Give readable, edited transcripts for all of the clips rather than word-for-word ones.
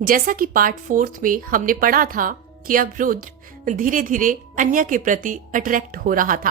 जैसा कि पार्ट 4 में हमने पढ़ा था कि अब रुद्र धीरे धीरे अन्या के प्रति अट्रैक्ट हो रहा था।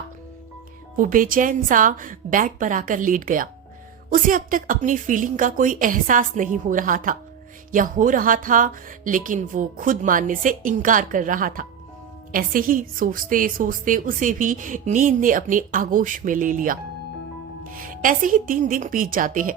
वो बेचैन सा बेड पर आकर लेट गया। उसे अब तक अपनी फीलिंग का कोई एहसास नहीं हो रहा था, या हो रहा था लेकिन वो खुद मानने से इनकार कर रहा था। ऐसे ही सोचते सोचते उसे भी नींद ने अपने आगोश में ले लिया। ऐसे ही 3 दिन बीत जाते हैं।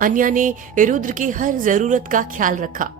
अन्या ने रुद्र की हर जरूरत का ख्याल रखा।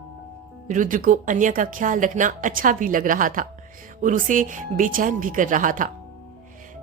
रुद्र को अन्या का ख्याल रखना अच्छा भी लग रहा था और उसे बेचैन भी कर रहा था।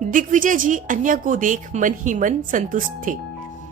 दिग्विजय जी अन्या को देख मन ही मन संतुष्ट थे,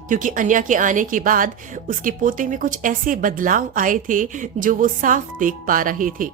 क्योंकि अन्या के आने के बाद उसके पोते में कुछ ऐसे बदलाव आए थे जो वो साफ देख पा रहे थे।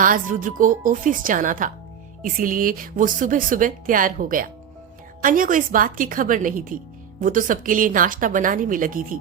आज रुद्र को ऑफिस जाना था, इसीलिए वो सुबह सुबह तैयार हो गया। अन्या को इस बात की खबर नहीं थी। वो तो सबके लिए नाश्ता बनाने में लगी थी।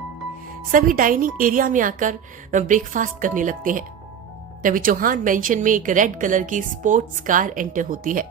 सभी डाइनिंग एरिया में आकर ब्रेकफास्ट करने लगते हैं। तभी चौहान मेंशन में एक रेड कलर की स्पोर्ट्स कार एंटर होती है।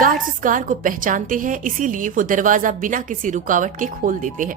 गार्ड्स उस कार को पहचानते हैं, इसीलिए वो दरवाजा बिना किसी रुकावट के खोल देते हैं।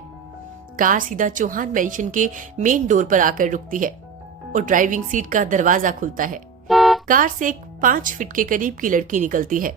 कार सीधा चौहान मेंशन के मेन डोर पर आकर रुकती है और ड्राइविंग सीट का दरवाजा खुलता है। कार से एक 5 फीट के करीब की लड़की निकलती है।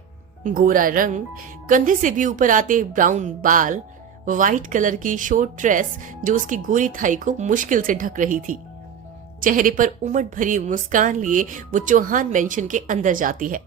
गोरा रंग, कंधे से भी ऊपर आते ब्राउन बाल, व्हाइट कलर की शॉर्ट ड्रेस जो उसकी गोरी थाई को मुश्किल से ढक रही थी। चेहरे पर उमट भरी मुस्कान लिए वो चौहान मेंशन के अंदर जाती है।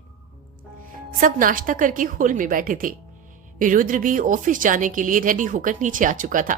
सब नाश्ता करके हॉल में बैठे थे। रुद्र भी ऑफिस जाने के लिए रेडी होकर नीचे आ चुका था।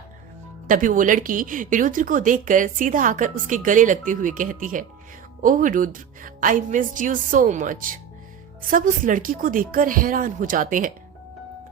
तभी वो लड़की रुद्र को देखकर सीधा आकर उसके गले लगते हुए कहती है, oh Rudra, I missed you so much. सब उस लड़की को देखकर हैरान हो जाते हैं,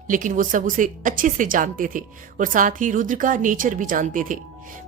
लेकिन वो सब उसे अच्छे से जानते थे और साथ ही रुद्र का नेचर भी जानते थे।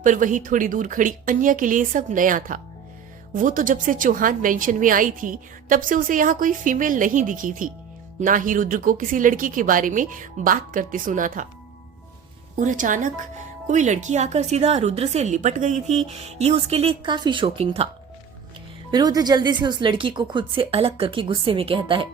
पर वहीं थोड़ी दूर खड़ी अन्या के लिए सब नया था। वो तो जब से चौहान मेंशन में आई थी तब से उसे यहाँ कोई फीमेल नहीं दिखी थी, ना ही रुद्र को किसी लड़की के बारे में बात करते सुना था। और अचानक कोई लड़की आकर सीधा रुद्र से लिपट गई थी। ये उसके लिए काफी शॉकिंग था। रुद्र जल्दी से उस लड़की को खुद से अलग करके गुस्से में कहता है,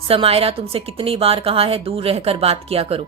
समायरा, तुमसे कितनी बार कहा है दूर रहकर बात किया करो।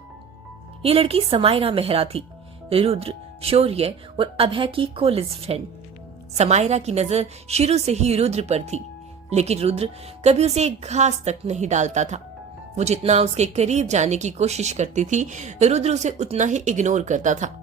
ये लड़की समायरा मेहरा थी, रुद्र, शौर्य और अभय की कॉलेज फ्रेंड। समायरा की नजर शुरू से ही रुद्र पर थी, लेकिन रुद्र कभी उसे एक घास तक नहीं डालता था। वो जितना उसके करीब जाने की कोशिश करती थी, रुद्र उसे उतना ही इग्नोर करता था।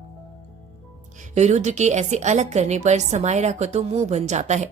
रुद्र के ऐसे अलग करने पर समायरा को तो मुंह बन जाता है,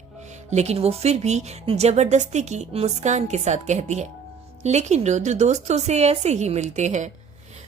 लेकिन वो फिर भी जबरदस्ती की मुस्कान के साथ कहती है, लेकिन रुद्र, दोस्तों से ऐसे ही मिलते हैं।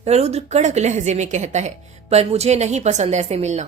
रुद्र कड़क लहजे में कहता है, पर मुझे नहीं पसंद ऐसे मिलना।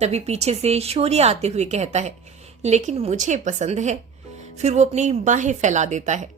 तभी पीछे से शौर्य आते हुए कहता है, लेकिन मुझे पसंद है। फिर वो अपनी बाहें फैला देता है।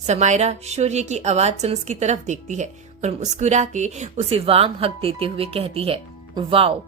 समायरा शौर्य की आवाज सुन उसकी तरफ देखती है और मुस्कुरा के उसे वार्म हक देते हुए कहती है, वाओ,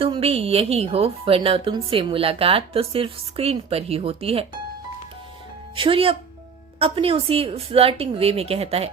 तुम भी यही हो, वरना तुमसे मुलाकात तो सिर्फ स्क्रीन पर ही होती है। शौर्य अपने उसी फ्लर्टिंग वे में कहता है,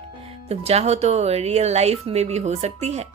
तुम चाहो तो रियल लाइफ में भी हो सकती है।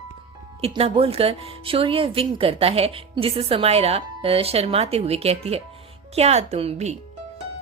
इतना बोलकर शौर्य विंग करता है, जिसे समायरा शर्माते हुए कहती है, क्या तुम भी।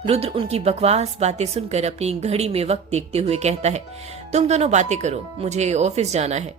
रुद्र उनकी बकवास बातें सुनकर अपनी घड़ी में वक्त देखते हुए कहता है, तुम दोनों बातें करो, मुझे ऑफिस जाना है।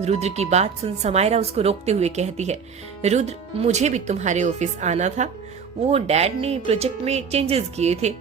रुद्र की बात सुन समायरा उसको रोकते हुए कहती है, रुद्र, मुझे भी तुम्हारे ऑफिस आना था। वो डैड ने प्रोजेक्ट में चेंजेस किए थे,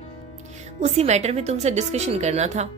उसी मैटर में तुमसे डिस्कशन करना था।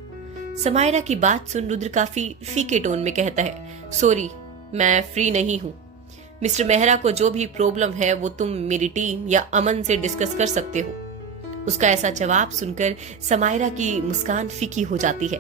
समायरा की बात सुन रुद्र काफी फीके टोन में कहता है, सॉरी, मैं फ्री नहीं हूँ। मिस्टर मेहरा को जो भी प्रॉब्लम है वो तुम मेरी टीम या अमन से डिस्कस कर सकते हो। उसका ऐसा जवाब सुनकर समायरा की मुस्कान फीकी हो जाती है।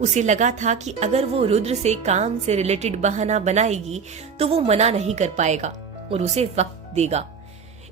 उसे लगा था कि अगर वो रुद्र से काम से रिलेटेड बहाना बनाएगी तो वो मना नहीं कर पाएगा और उसे वक्त देगा।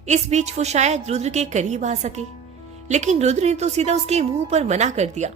इस बीच वो शायद रुद्र के करीब आ सके, लेकिन रुद्र ने तो सीधा उसके मुंह पर मना कर दिया।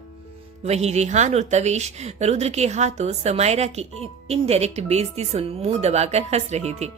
वहीं रेहान और तवेश रुद्र के हाथों समायरा की इनडायरेक्ट बेइज्जती सुन मुंह दबाकर हंस रहे थे।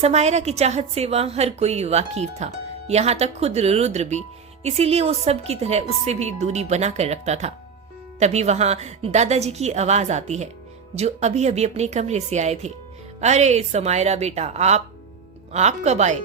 समायरा की चाहत से वहां हर कोई वाकिफ था, यहाँ तक खुद रुद्र भी, इसीलिए वो सब की तरह उससे भी दूरी बना कर रखता था। तभी वहां दादाजी की आवाज आती है, जो अभी अभी अपने कमरे से आए थे। अरे समायरा बेटा, आप कब आए?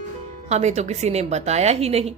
हमें तो किसी ने बताया ही नहीं।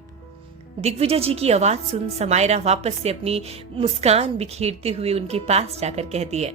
दिग्विजय जी की आवाज सुन समायरा वापस से अपनी मुस्कान बिखेरते हुए उनके पास जाकर कहती है,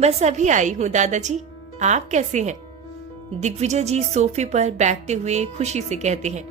बस अभी आई हूँ दादाजी, आप कैसे हैं? दिग्विजय जी सोफे पर बैठते हुए खुशी से कहते हैं,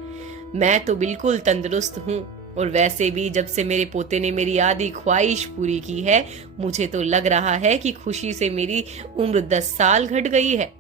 मैं तो बिल्कुल तंदुरुस्त हूँ, और वैसे भी जब से मेरे पोते ने मेरी आधी ख्वाहिश पूरी की है, मुझे तो लग रहा है कि खुशी से मेरी उम्र 10 साल घट गई है।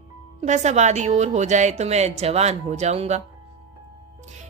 बस अब आधी और हो जाए तो मैं जवान हो जाऊंगा।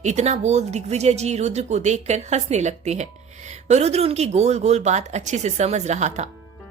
इतना बोल दिग्विजय जी रुद्र को देखकर हंसने लगते हैं। रुद्र उनकी गोल गोल बात अच्छे से समझ रहा था,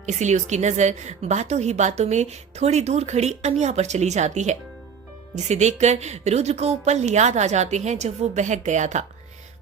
इसलिए उसकी नजर बातों ही बातों में थोड़ी दूर खड़ी अन्या पर चली जाती है, जिसे देखकर रुद्र को पल याद आ जाते हैं जब वो बहक गया था।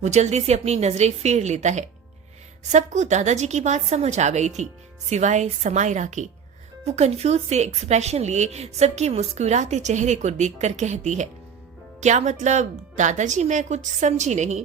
वो जल्दी से अपनी नजरें फेर लेता है। सबको दादाजी की बात समझ आ गई थी, सिवाय समायरा के। वो कंफ्यूज से एक्सप्रेशन लिए सबके मुस्कुराते चेहरे को देखकर कहती है, क्या मतलब दादाजी, मैं कुछ समझी नहीं।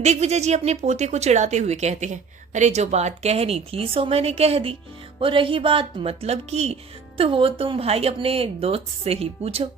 दिग्विजय जी अपने पोते को चिढ़ाते हुए कहते हैं, अरे जो बात कहनी थी सो मैंने कह दी, और रही बात मतलब की, तो वो तुम भाई अपने दोस्त से ही पूछो,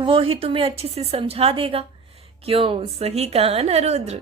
वो ही तुम्हें अच्छे से समझा देगा। क्यों, सही कहा ना रुद्र?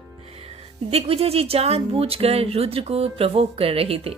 दिग्विजय जी जानबूझकर रुद्र को प्रवोक कर रहे थे।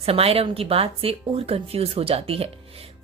समायरा उनकी बात से और कंफ्यूज हो जाती है।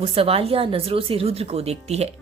वो सवालिया नजरों से रुद्र को देखती है।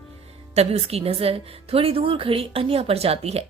तभी उसकी नजर थोड़ी दूर खड़ी अन्या पर जाती है।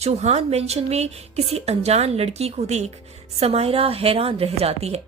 चौहान मेंशन में किसी अनजान लड़की को देख समायरा हैरान रह जाती है।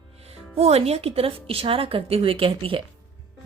वो अन्या की तरफ इशारा करते हुए कहती है,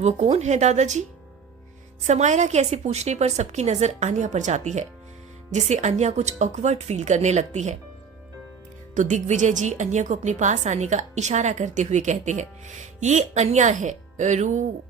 वो कौन है दादाजी? समायरा के ऐसे पूछने पर सबकी नजर अन्या पर जाती है, जिसे अन्या कुछ ऑकवर्ड फील करने लगती है। तो दिग्विजय जी अन्या को अपने पास आने का इशारा करते हुए कहते हैं, ये अन्या है रू।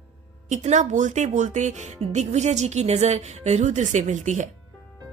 इतना बोलते बोलते दिग्विजय जी की नजर रुद्र से मिलती है,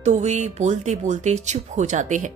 तो वे बोलते बोलते चुप हो जाते हैं।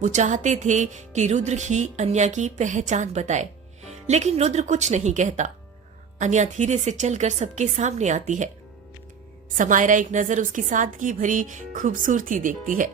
वो चाहते थे कि रुद्र ही अन्या की पहचान बताए, लेकिन रुद्र कुछ नहीं कहता। अन्या धीरे से चलकर सबके सामने आती है। समायरा एक नजर उसकी सादगी भरी खूबसूरती देखती है,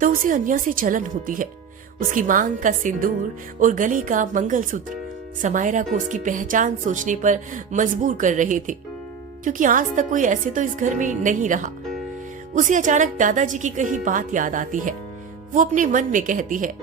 तो उसे अन्या से जलन होती है। उसकी मांग का सिंदूर और गले का मंगलसूत्र समायरा को उसकी पहचान सोचने पर मजबूर कर रहे थे, क्योंकि आज तक कोई ऐसे तो इस घर में नहीं रहा। उसे अचानक दादाजी की कही बात याद आती है। वो अपने मन में कहती है,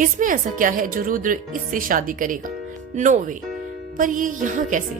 इसमें ऐसा क्या है जो रुद्र इससे शादी करेगा? नो वे, पर ये यहाँ कैसे?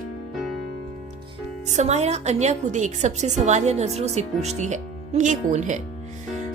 समायरा अन्या को देख सबसे सवालिया नजरों से पूछती है, ये कौन है?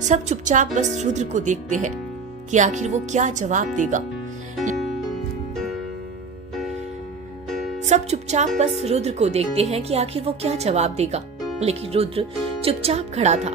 सब चुपचाप बस रुद्र को देखते हैं कि आखिर वो क्या जवाब देगा। सब चुपचाप बस रुद्र को देखते हैं कि आखिर वो क्या जवाब देगा, लेकिन रुद्र चुपचाप खड़ा था।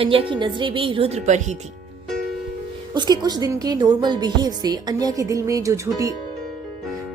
अन्या की नजरें भी रुद्र पर ही थी। उसके कुछ दिन के नॉर्मल बिहेव से अन्या के दिल में जो झूठी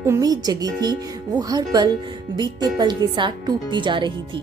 उम्मीद जगी थी, वो हर पल बीतते पल के साथ टूटती जा रही थी।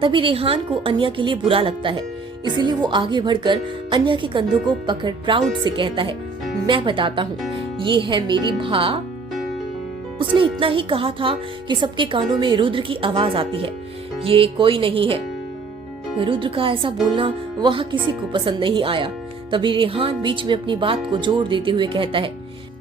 तभी रेहान को अन्या के लिए बुरा लगता है, इसलिए वो आगे बढ़कर अन्या के कंधों को पकड़ प्राउड से कहता है, मैं बताता हूँ, ये है मेरी भा। उसने इतना ही कहा था कि सबके कानों में रुद्र की आवाज आती है, ये कोई नहीं है। रुद्र का ऐसा बोलना वहाँ किसी को पसंद नहीं आया। तभी रेहान बीच में अपनी बात को जोर देते हुए कहता है,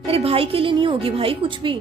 अरे भाई के लिए नहीं होगी भाई कुछ भी,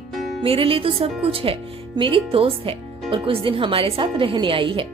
मेरे लिए तो सब कुछ है। मेरी दोस्त है और कुछ दिन हमारे साथ रहने आई है।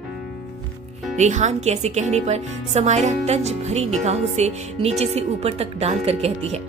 रेहान के ऐसे कहने पर समायरा तंज भरी निगाहों से नीचे से ऊपर तक डालकर कहती है,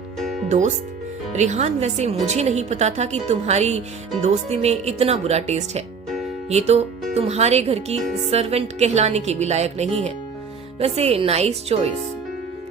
दोस्त? रेहान, वैसे मुझे नहीं पता था कि तुम्हारी दोस्ती में इतना बुरा टेस्ट है। ये तो तुम्हारे घर की सर्वेंट कहलाने के भी लायक नहीं है। वैसे नाइस चॉइस।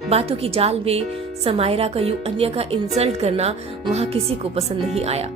बातों की जाल में समायरा का यूं अन्या का इंसल्ट करना वहाँ किसी को पसंद नहीं आया।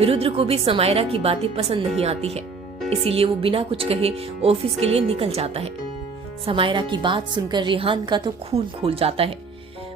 रुद्र को भी समायरा की बातें पसंद नहीं आती है, इसीलिए वो बिना कुछ कहे ऑफिस के लिए निकल जाता है। समायरा की बात सुनकर रेहान का तो खून खोल जाता है।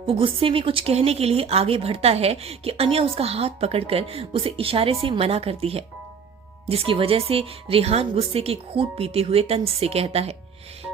वो गुस्से में कुछ कहने के लिए आगे बढ़ता है कि अन्या उसका हाथ पकड़कर उसे इशारे से मना करती है, जिसकी वजह से रेहान गुस्से की खूंट पीते हुए तंज से कहता है,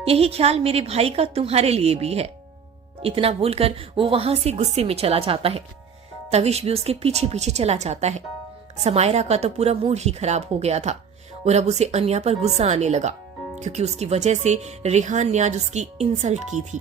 यही ख्याल मेरे भाई का तुम्हारे लिए भी है। इतना बोलकर वो वहां से गुस्से में चला जाता है। तविश भी उसके पीछे पीछे चला जाता है। समायरा का तो पूरा मूड ही खराब हो गया था और अब उसे अन्या पर गुस्सा आने लगा, क्योंकि उसकी वजह से रेहान ने आज उसकी इंसल्ट की थी।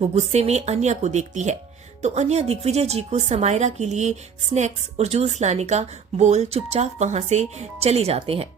वो गुस्से में अन्या को देखती है तो अन्या दिग्विजय जी को समायरा के लिए स्नैक्स और जूस लाने का बोल चुपचाप वहां से चले जाते हैं।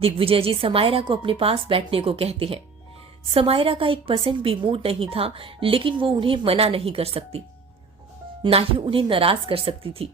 दिग्विजय जी समायरा को अपने पास बैठने को कहते हैं। समायरा का 1% भी मूड नहीं था, लेकिन वो उन्हें मना नहीं कर सकती, ना ही उन्हें नाराज कर सकती थी,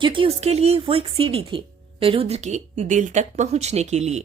क्योंकि उसके लिए वो एक सीढ़ी थी रुद्र के दिल तक पहुंचने के लिए।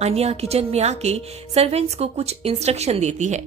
अन्या किचन में आके सर्वेंट्स को कुछ इंस्ट्रक्शन देती है।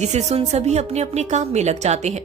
जिसे सुन सभी अपने अपने काम में लग जाते हैं।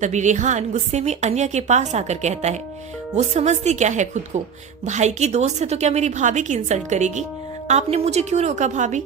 तभी रेहान गुस्से में अन्या के पास आकर कहता है, वो समझती क्या है खुद को, भाई की दोस्त है तो क्या मेरी भाभी की इंसल्ट करेगी? आपने मुझे क्यों रोका भाभी?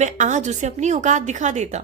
मैं आज उसे अपनी औकात दिखा देता।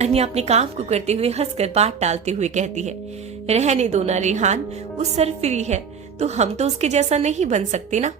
अन्या अपने काम को करते हुए हंसकर बात टालते हुए कहती है, रहने दो ना रेहान, वो सरफिरी है तो हम तो उसके जैसा नहीं बन सकते ना,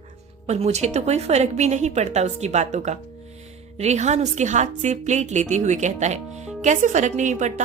और मुझे तो कोई फर्क भी नहीं पड़ता उसकी बातों का। रेहान उसके हाथ से प्लेट लेते हुए कहता है, कैसे फर्क नहीं पड़ता?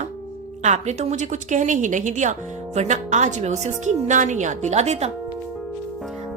आपने तो मुझे कुछ कहने ही नहीं दिया, वरना आज मैं उसे उसकी नानी याद दिला देता।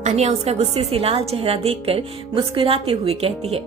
अन्या उसका गुस्से से लाल चेहरा देखकर मुस्कुराते हुए कहती है,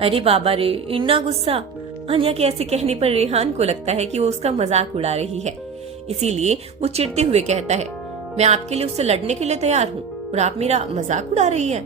अरे बाबा रे, इतना गुस्सा? अन्या के ऐसे कहने पर रेहान को लगता है कि वो उसका मजाक उड़ा रही है, इसीलिए वो चिढ़ते हुए कहता है, मैं आपके लिए उससे लड़ने के लिए तैयार हूँ और आप मेरा मजाक उड़ा रही है।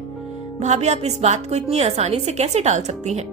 भाभी, आप इस बात को इतनी आसानी से कैसे टाल सकती हैं?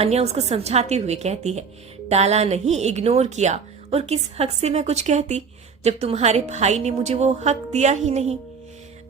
अन्या उसको समझाते हुए कहती है, टाला नहीं, इग्नोर किया, और किस हक से मैं कुछ कहती जब तुम्हारे भाई ने मुझे वो हक दिया ही नहीं।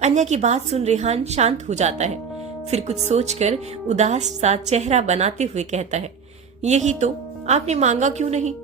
अन्या की बात सुन रेहान शांत हो जाता है, फिर कुछ सोचकर उदास सा चेहरा बनाते हुए कहता है, यही तो, आपने मांगा क्यों नहीं?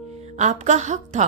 आपका हक था।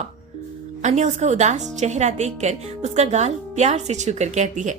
अन्या उसका उदास चेहरा देखकर उसका गाल प्यार से छूकर कहती है,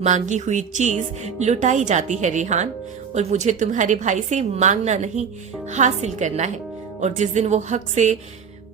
मांगी हुई चीज लुटाई जाती है रेहान, और मुझे तुम्हारे भाई से मांगना नहीं, हासिल करना है। और जिस दिन वो हक से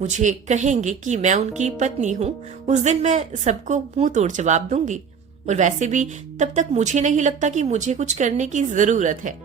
मुझे कहेंगे कि मैं उनकी पत्नी हूँ, उस दिन मैं सबको मुंह तोड़ जवाब दूंगी। और वैसे भी तब तक मुझे नहीं लगता कि मुझे कुछ करने की जरूरत है,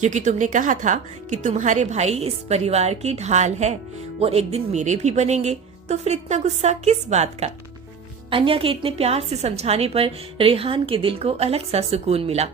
क्योंकि तुमने कहा था कि तुम्हारे भाई इस परिवार की ढाल है और एक दिन मेरे भी बनेंगे, तो फिर इतना गुस्सा किस बात का? अन्या के इतने प्यार से समझाने पर रेहान के दिल को अलग सा सुकून मिला।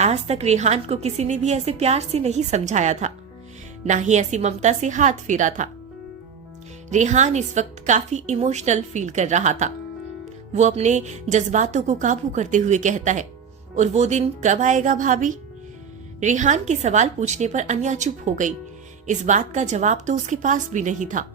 आज तक रेहान को किसी ने भी ऐसे प्यार से नहीं समझाया था, ना ही ऐसी ममता से हाथ फेरा था। रेहान इस वक्त काफी इमोशनल फील कर रहा था। वो अपने जज्बातों को काबू करते हुए कहता है, और वो दिन कब आएगा भाभी? रेहान के सवाल पूछने पर अन्या चुप हो गई। इस बात का जवाब तो उसके पास भी नहीं था।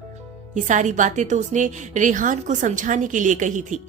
ये सारी बातें तो उसने रेहान को समझाने के लिए कही थी,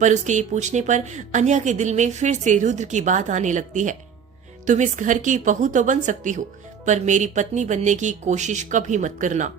पर उसके ये पूछने पर अन्या के दिल में फिर से रुद्र की बात आने लगती है। तुम इस घर की बहू तो बन सकती हो, पर मेरी पत्नी बनने की कोशिश कभी मत करना।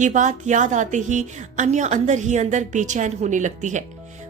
ये बात याद आते ही अन्या अंदर ही अंदर बेचैन होने लगती है।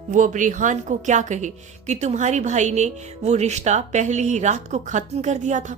वो अब रेहान को क्या कहे कि तुम्हारी भाई ने वो रिश्ता पहले ही रात को खत्म कर दिया था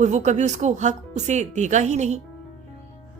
और वो कभी उसको हक उसे देगा ही नहीं।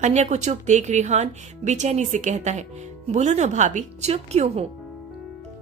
अन्या को चुप देख रेहान बेचैनी से कहता है, बोलो ना भाभी, चुप क्यों हो?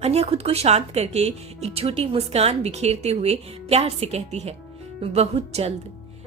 अन्या खुद को शांत करके एक छोटी मुस्कान बिखेरते हुए प्यार से कहती है, बहुत जल्द,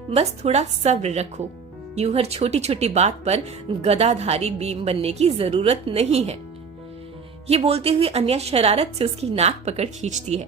बस थोड़ा सब्र रखो। यूं हर छोटी छोटी बात पर गदाधारी बीम बनने की जरूरत नहीं है। ये बोलते हुए अन्या शरारत से उसकी नाक पकड़ खींचती है।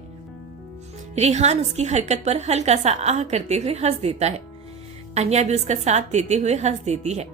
रेहान उसकी हरकत पर हल्का सा आह करते हुए हंस देता है। अन्या भी उसका साथ देते हुए हंस देती है।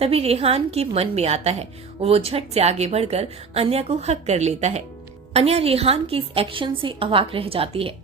तभी रेहान के मन में आता है और वो झट से आगे बढ़कर अन्या को हक कर लेता है। अन्या रेहान के इस एक्शन से अवाक रह जाती है।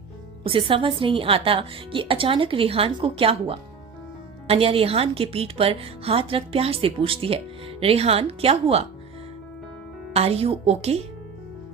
उसे समझ नहीं आता कि अचानक रेहान को क्या हुआ। अन्या रेहान के पीठ पर हाथ रख प्यार से पूछती है, रेहान क्या हुआ? Are you okay?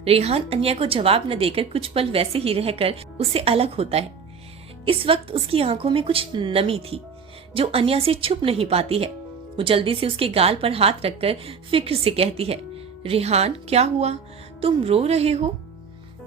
Rehan Anya को जवाब न देकर कुछ पल वैसे ही रहकर उससे अलग होता है। इस वक्त उसकी आंखों में कुछ नमी थी जो अन्या से छुप नहीं पाती है। वो जल्दी से उसके गाल पर हाथ रखकर फिक्र से कहती है, रेहान क्या हुआ? तुम रो रहे हो?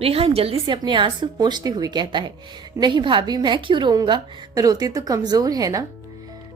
रेहान जल्दी से अपने आंसू पोंछते हुए कहता है, नहीं भाभी, मैं क्यों रोऊंगा, रोते तो कमजोर है ना।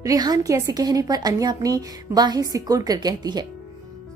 रेहान के ऐसे कहने पर अन्या अपनी बाहें सिकोड़ कर कहती है,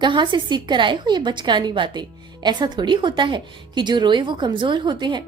कहाँ से सीख कर आए हो ये बचकानी बातें? ऐसा थोड़ी होता है कि जो रोए वो कमजोर होते हैं।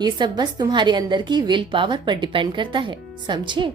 ये सब बस तुम्हारे अंदर की विल पावर पर डिपेंड करता है, समझे?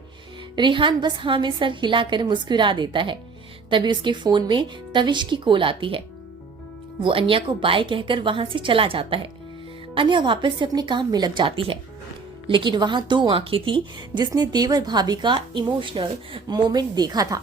रेहान बस हाँ में सर हिलाकर मुस्कुरा देता है। तभी उसके फोन में तविश की कॉल आती है। वो अन्या को बाय कहकर वहां से चला जाता है। अन्या वापस से अपने काम में लग जाती है, लेकिन वहां दो आंखें थी जिसने देवर भाभी का इमोशनल मोमेंट देखा था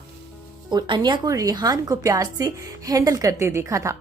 और अन्या को रेहान को प्यार से हैंडल करते देखा था।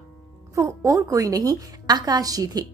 वो और कोई नहीं, आकाश जी थे,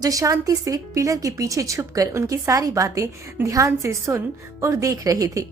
जो शांति से पिलर के पीछे छुपकर उनकी सारी बातें ध्यान से सुन और देख रहे थे।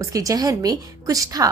उसके जहन में कुछ था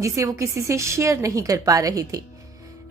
जिसे वो किसी से शेयर नहीं कर पा रहे थे।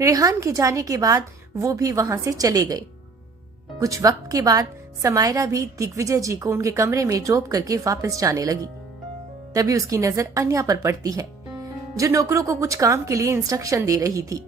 रेहान के जाने के बाद वो भी वहां से चले गए। कुछ वक्त के बाद समायरा भी दिग्विजय जी को उनके कमरे में ड्रॉप करके वापस जाने लगी। तभी उसकी नजर अन्या पर पड़ती है। जो नौकरों को कुछ काम के लिए इंस्ट्रक्शन दे रही थी।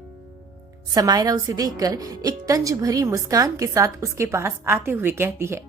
समायरा उसे देखकर एक तंज भरी मुस्कान के साथ उसके पास आते हुए कहती है,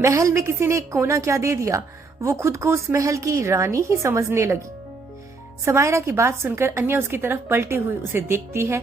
महल में किसी ने एक कोना क्या दे दिया, वो खुद को उस महल की रानी ही समझने लगी। समायरा की बात सुनकर अन्या उसकी तरफ पलटे हुए उसे देखती है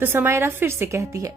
तो समायरा फिर से कहती है,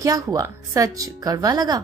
क्या हुआ, सच कड़वा लगा?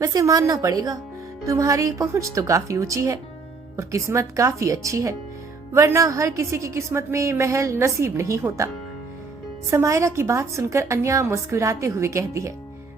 वैसे मानना पड़ेगा, तुम्हारी पहुंच तो काफी ऊंची है और किस्मत काफी अच्छी है, वरना हर किसी की किस्मत में महल नसीब नहीं होता। समायरा की बात सुनकर अन्या मुस्कुराते हुए कहती है,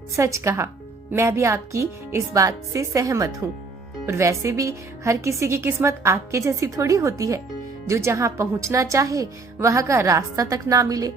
सच कहा, मैं भी आपकी इस बात से सहमत हूँ। और वैसे भी हर किसी की किस्मत आपके जैसी थोड़ी होती है, जो जहाँ पहुँचना चाहे वहाँ का रास्ता तक ना मिले।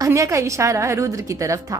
अन्या का इशारा रुद्र की तरफ था,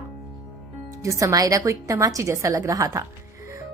जो समायरा को एक तमाचे जैसा लग रहा था।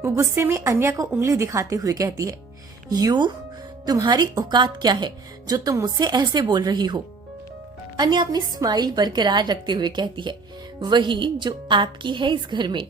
वो गुस्से में अन्या को उंगली दिखाते हुए कहती है, यू, तुम्हारी औकात क्या है जो तुम मुझसे ऐसे बोल रही हो? अन्या अपनी स्माइल बरकरार रखते हुए कहती है, वही जो आपकी है इस घर में।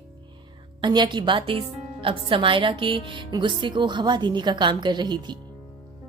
अन्या की बातें अब समायरा के गुस्से को हवा देने का काम कर रही थी।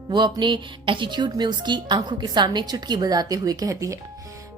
वो अपने एटीट्यूड में उसकी आंखों के सामने चुटकी बजाते हुए कहती है,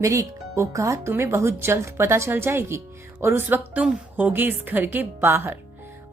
मेरी औकात तुम्हें बहुत जल्द पता चल जाएगी और उस वक्त तुम होगे इस घर के बाहर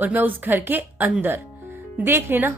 और मैं उस घर के अंदर। देख लेना,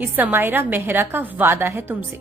इस समायरा मेहरा का वादा है तुमसे।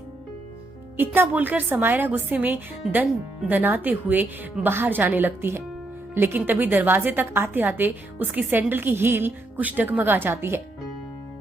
इतना बोलकर समायरा गुस्से में दन दनाते हुए बाहर जाने लगती है, लेकिन तभी दरवाजे तक आते आते उसकी सैंडल की हील कुछ डगमगा जाती है,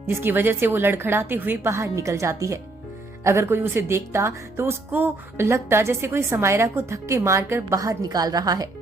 जिसकी वजह से वो लड़खड़ाते हुए बाहर निकल जाती है। अगर कोई उसे देखता तो उसको लगता जैसे कोई समायरा को धक्के मारकर बाहर निकाल रहा है।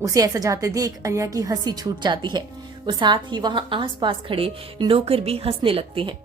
उसे ऐसा जाते देख अन्या की हंसी छूट जाती है और साथ ही वहां आसपास खड़े नौकर भी हंसने लगते हैं।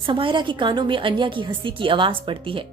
समायरा के कानों में अन्या की हंसी की आवाज पड़ती है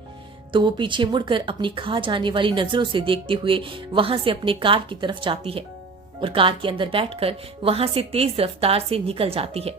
तो वो पीछे मुड़कर अपनी खा जाने वाली नजरों से देखते हुए वहां से अपने कार की तरफ जाती है और कार के अंदर बैठकर वहां से तेज रफ्तार से निकल जाती है।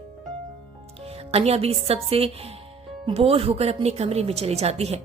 अन्या भी सबसे बोर होकर अपने कमरे में चली जाती है।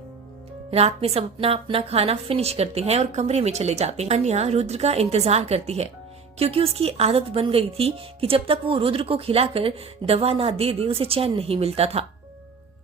रात में सब अपना अपना खाना फिनिश करते हैं और कमरे में चले जाते हैं। अन्या रुद्र का इंतजार करती है, क्योंकि उसकी आदत बन गई थी कि जब तक वो रुद्र को खिलाकर दवा ना दे दे उसे चैन नहीं मिलता था।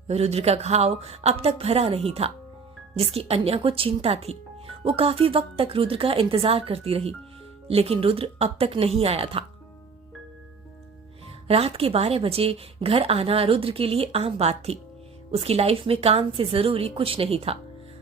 रुद्र का घाव अब तक भरा नहीं था, जिसकी अन्या को चिंता थी। वो काफी वक्त तक रुद्र का इंतजार करती रही, लेकिन रुद्र अब तक नहीं आया था। रात के 12 बजे घर आना रुद्र के लिए आम बात थी। उसकी लाइफ में काम से जरूरी कुछ नहीं था,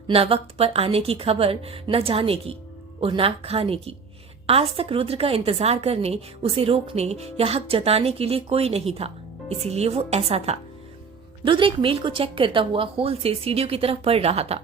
न वक्त पर आने की खबर, न जाने की और न खाने की। आज तक रुद्र का इंतजार करने, उसे रोकने या हक जताने के लिए कोई नहीं था, इसीलिए वो ऐसा था। रुद्र एक मेल को चेक करता हुआ हॉल से सीढ़ियों की तरफ बढ़ रहा था।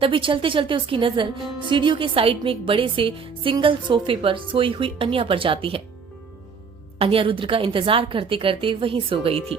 तभी चलते चलते उसकी नजर सीढ़ियों के साइड में एक बड़े से सिंगल सोफे पर सोई हुई अन्या पर जाती है। अन्या रुद्र का इंतजार करते करते वहीं सो गई थी।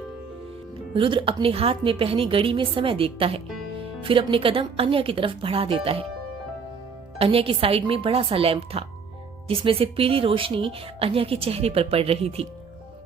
रुद्र अपने हाथ में पहनी घड़ी में समय देखता है, फिर अपने कदम अन्या की तरफ बढ़ा देता है। अन्या की साइड में बड़ा सा लैंप था, जिसमें से पीली रोशनी अन्या के चेहरे पर पड़ रही थी।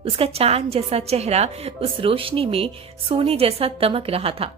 उसका चांद जैसा चेहरा उस रोशनी में सोने जैसा दमक रहा था।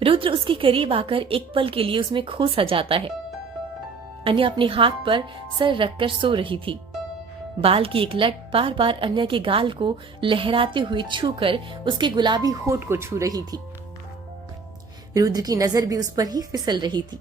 रुद्र उसके करीब आकर एक पल के लिए उसमें खो सा जाता है। अन्या अपने हाथ पर सर रखकर सो रही थी। बाल की एक लट बार बार अन्या के गाल को लहराते हुए छूकर उसके गुलाबी होठ को छू रही थी। रुद्र की नजर भी उस पर ही फिसल रही थी।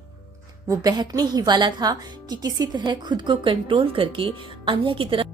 वो बहकने ही वाला था कि किसी तरह खुद को कंट्रोल करके अन्या की तरफ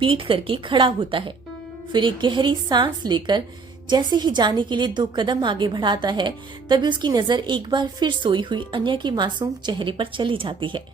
पीठ करके खड़ा होता है। फिर एक गहरी सांस लेकर जैसे ही जाने के लिए 2 कदम आगे बढ़ाता है, तभी उसकी नजर एक बार फिर सोई हुई अन्या के मासूम चेहरे पर चली जाती है।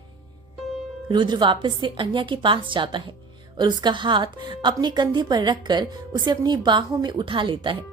रुद्र वापस से अन्या के पास जाता है और उसका हाथ अपने कंधे पर रखकर उसे अपनी बाहों में उठा लेता है।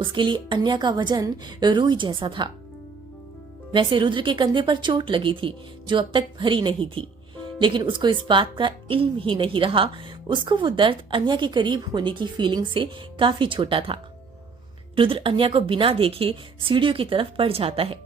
उसके लिए अन्या का वजन रुई जैसा था। वैसे रुद्र के कंधे पर चोट लगी थी जो अब तक भरी नहीं थी, लेकिन उसको इस बात का इल्म ही नहीं रहा। उसको वो दर्द अन्या के करीब होने की फीलिंग से काफी छोटा था। रुद्र अन्या को बिना देखे सीढ़ियों की तरफ बढ़ जाता है।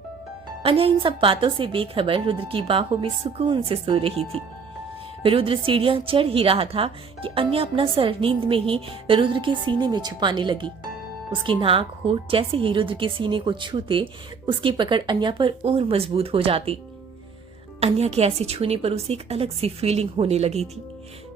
अन्या इन सब बातों से बेखबर रुद्र की बाहों में सुकून से सो रही थी। रुद्र सीढ़ियां चढ़ ही रहा था कि अन्या अपना सर नींद में ही रुद्र के सीने में छुपाने लगी। उसकी नाक होठ जैसे ही रुद्र के सीने को छूते, उसकी पकड़ अन्या पर और मजबूत हो जाती। अन्या के ऐसे छूने पर उसे एक अलग सी फीलिंग होने लगी थी,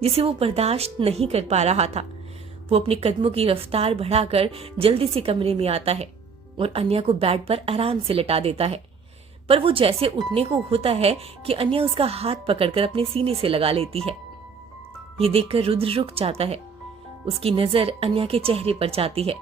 जिसे वो बर्दाश्त नहीं कर पा रहा था। वो अपने कदमों की रफ्तार बढ़ाकर जल्दी से कमरे में आता है और अन्या को बेड पर आराम से लेटा देता है। पर वो जैसे उठने को होता है कि अन्या उसका हाथ पकड़कर अपने सीने से लगा लेती है। ये देखकर रुद्र रुक जाता है। उसकी नजर अन्या के चेहरे पर जाती है।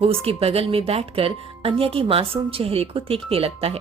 वो उसके बगल में बैठकर अन्या के मासूम चेहरे को देखने लगता है।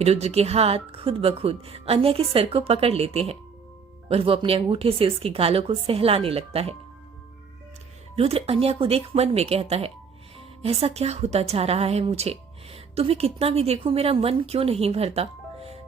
रुद्र के हाथ खुद ब खुद अन्या के सर को पकड़ लेते हैं और वो अपने अंगूठे से उसके गालों को सहलाने लगता है। रुद्र अन्या को देख मन में कहता है, ऐसा क्या होता जा रहा है मुझे? तुम्हें कितना भी देखूं मेरा मन क्यों नहीं भरता?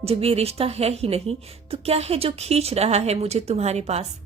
जब ये रिश्ता है ही नहीं तो क्या है जो खींच रहा है मुझे तुम्हारे पास?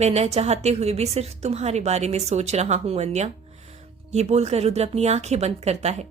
मैं न चाहते हुए भी सिर्फ तुम्हारे बारे में सोच रहा हूं अन्या। ये बोलकर रुद्र अपनी आंखें बंद करता है।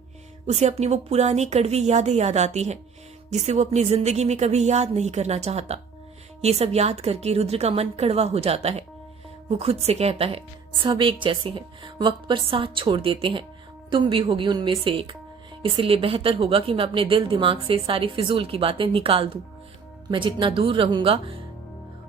उसे अपनी वो पुरानी कड़वी यादें याद आती हैं जिसे वो अपनी जिंदगी में कभी याद नहीं करना चाहता। ये सब याद करके रुद्र का मन कड़वा हो जाता है। वो खुद से कहता है, सब एक जैसे हैं, वक्त पर साथ छोड़ देते हैं, तुम भी होगी उनमें से एक। इसलिए बेहतर होगा कि मैं अपने दिल दिमाग से सारी फिजूल की बातें निकाल दूं। मैं जितना दूर रहूंगा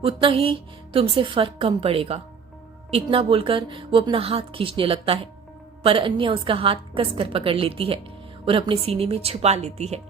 उतना ही तुमसे फर्क कम पड़ेगा। इतना बोलकर वो अपना हाथ खींचने लगता है, पर अन्या उसका हाथ कसकर पकड़ लेती है और अपने सीने में छुपा लेती है।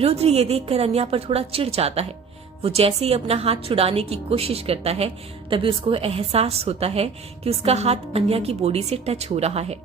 रुद्र ये देखकर अन्या पर थोड़ा चिढ़ जाता है। वो जैसे ही अपना हाथ छुड़ाने की कोशिश करता है तभी उसको एहसास होता है कि उसका हाथ अन्या की बॉडी से टच हो रहा है।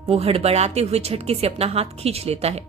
वो हड़बड़ाते हुए झटके से अपना हाथ खींच लेता है,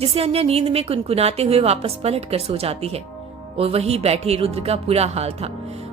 जिसे अन्या नींद में कुनकुनाते हुए वापस पलट कर सो जाती है। और वहीं बैठे रुद्र का बुरा हाल था।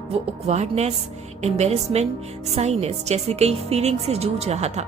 वो ऑकवर्डनेस, एम्बेरसमेंट, साइनेस जैसी कई फीलिंग से जूझ रहा था।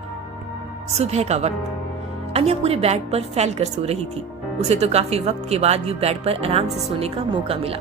सुबह का वक्त। अन्या पूरे बेड पर फैल कर सो रही थी। उसे तो काफी वक्त के बाद यूं बेड पर आराम से सोने का मौका मिला।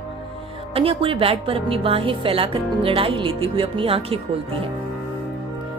अन्या पूरे बेड पर अपनी बाहें फैलाकर अंगड़ाई लेते हुए अपनी आंखें खोलती है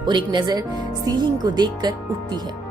और एक नजर सीलिंग को देखकर उठती है।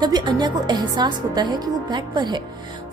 तभी अन्या को एहसास होता है कि वो बेड पर है।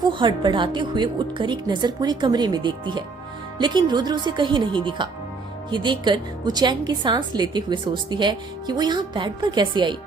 वो हड़बड़ाते हुए उठकर एक नजर पूरे कमरे में देखती है, लेकिन रुद्र उसे कहीं नहीं दिखा। ये देखकर वो चैन की सांस लेते हुए सोचती है कि वो यहाँ बेड पर कैसे आई।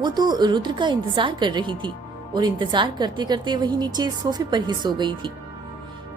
वो तो रुद्र का इंतजार कर रही थी और इंतजार करते करते वहीं नीचे सोफे पर ही सो गई थी।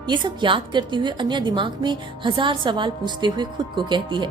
ये सब याद करते हुए अन्या दिमाग में हजार सवाल पूछते हुए खुद को कहती है,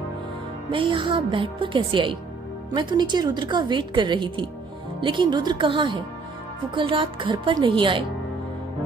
मैं यहाँ बेड पर कैसे आई? मैं तो नीचे रुद्र का वेट कर रही थी, लेकिन रुद्र कहाँ है? वो कल रात घर पर नहीं आए।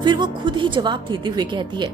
फिर वो खुद ही जवाब देते हुए कहती है,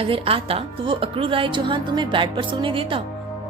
अगर आता तो वो अकड़ू राय चौहान तुम्हें बेड पर सोने देता?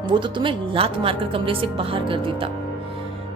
वो तो तुम्हें लात मारकर कमरे से बाहर कर देता।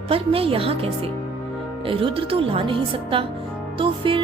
पर मैं यहाँ कैसे? रुद्र तो ला नहीं सकता, तो फिर?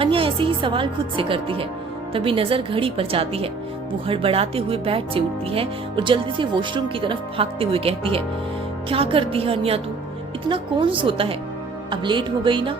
अन्या ऐसे ही सवाल खुद से करती है। तभी नजर घड़ी पर जाती है। वो हड़बड़ाते हुए बेड से उठती है और जल्दी से वॉशरूम की तरफ भागते हुए कहती है, क्या करती है अन्या तू? इतना कौन सोता है? अब लेट हो गई ना,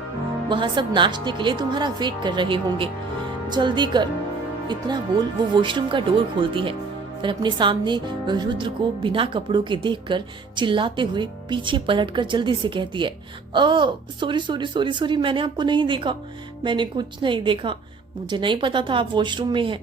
वहाँ सब नाश्ते के लिए तुम्हारा वेट कर रहे होंगे, जल्दी कर। इतना बोल वो वॉशरूम का डोर खोलती है, पर अपने सामने रुद्र को बिना कपड़ों के देखकर चिल्लाते हुए पीछे पलटकर जल्दी से कहती है, सॉरी सॉरी सॉरी सॉरी, मैंने आपको नहीं देखा, मैंने कुछ नहीं देखा, मुझे नहीं पता था आप वॉशरूम में हैं।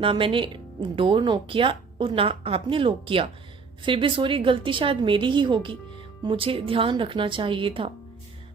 ना मैंने डोर नॉक किया और ना आपने लॉक किया। फिर भी सॉरी, गलती शायद मेरी ही होगी, मुझे ध्यान रखना चाहिए था।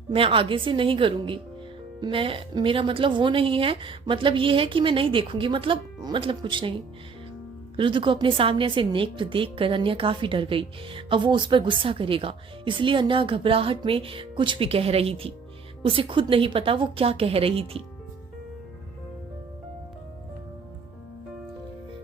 मैं आगे से नहीं करूंगी। मेरा मतलब वो नहीं है, मतलब ये है कि मैं नहीं देखूंगी, मतलब कुछ नहीं। रुद्र को अपने सामने से नेक्ड देखकर अन्या काफी डर गई। अब वो उस पर गुस्सा करेगा, इसलिए अन्या घबराहट में कुछ भी कह रही थी। उसे खुद नहीं पता वो क्या कह रही थी।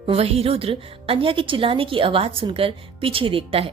वही रुद्र अन्या के चिल्लाने की आवाज सुनकर पीछे देखता है।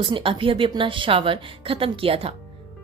उसने अभी अभी अपना शावर खत्म किया था।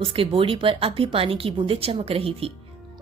उसके बॉडी पर अभी पानी की बूंदें चमक रही थी।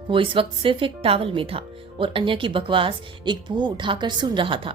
वो इस वक्त सिर्फ एक टॉवल में था और अन्या की बकवास एक भौ उठाकर सुन रहा था।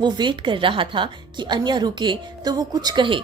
वो वेट कर रहा था कि अन्या रुके तो वो कुछ कहे,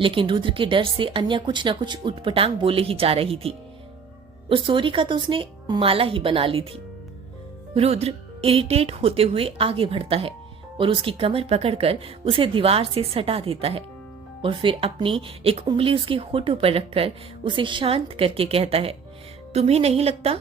लेकिन रुद्र के डर से अन्या कुछ न कुछ उटपटांग बोले ही जा रही थी। उस सॉरी का तो उसने माला ही बना ली थी। रुद्र इरिटेट होते हुए आगे बढ़ता है और उसकी कमर पकड़कर उसे दीवार से सटा देता है और फिर अपनी एक उंगली उसके होठों पर रखकर उसे शांत करके कहता है, तुम्हें नहीं लगता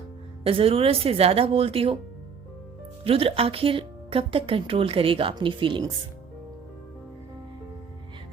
जरूरत से ज्यादा बोलती हो? रुद्र आखिर कब तक कंट्रोल करेगा अपनी फीलिंग्स?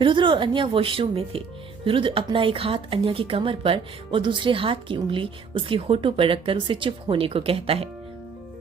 रुद्र और अन्या वॉशरूम में थे। रुद्र अपना एक हाथ अन्या की कमर पर और दूसरे हाथ की उंगली उसके होठों पर रखकर उसे चुप होने को कहता है।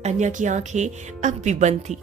अन्या की आंखें अब भी बंद थी,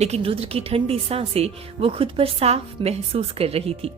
लेकिन रुद्र की ठंडी सांसें वो खुद पर साफ महसूस कर रही थी।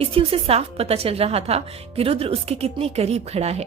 इससे उसे साफ पता चल रहा था कि रुद्र उसके कितने करीब खड़ा है।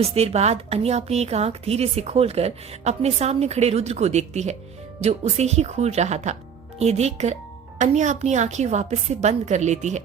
कुछ देर बाद अन्या अपनी एक आंख धीरे से खोलकर अपने सामने खड़े रुद्र को देखती है, जो उसे ही घूर रहा था। ये देखकर अन्या अपनी आंखें वापस से बंद कर लेती है,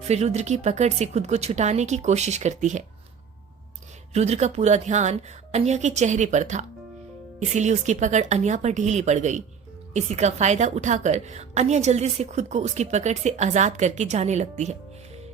फिर रुद्र की पकड़ से खुद को छुटाने की कोशिश करती है। रुद्र का पूरा ध्यान अन्या के चेहरे पर था, इसीलिए उसकी पकड़ अन्या पर ढीली पड़ गई। इसी का फायदा उठाकर अन्या जल्दी से खुद को उसकी पकड़ से आजाद करके जाने लगती है,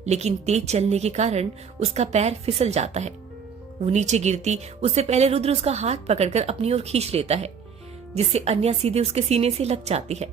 लेकिन तेज चलने के कारण उसका पैर फिसल जाता है। वो नीचे गिरती उससे पहले रुद्र उसका हाथ पकड़कर अपनी ओर खींच लेता है, जिससे अन्या सीधे उसके सीने से लग जाती है।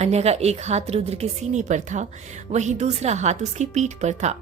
अन्या का एक हाथ रुद्र के सीने पर था, वहीं दूसरा हाथ उसकी पीठ पर था।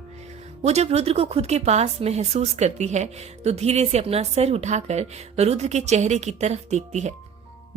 वो जब रुद्र को खुद के पास महसूस करती है तो धीरे से अपना सर उठाकर रुद्र के चेहरे की तरफ देखती है।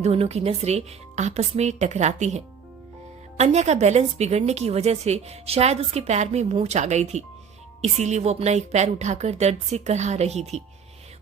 दोनों की नजरें आपस में टकराती हैं। अन्या का बैलेंस बिगड़ने की वजह से शायद उसके पैर में मोच आ गई थी, इसीलिए वो अपना एक पैर उठाकर दर्द से करहा रही थी।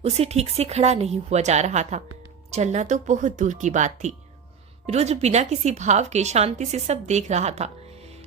उसे ठीक से खड़ा नहीं हुआ जा रहा था, चलना तो बहुत दूर की बात थी। रुद्र बिना किसी भाव के शांति से सब देख रहा था,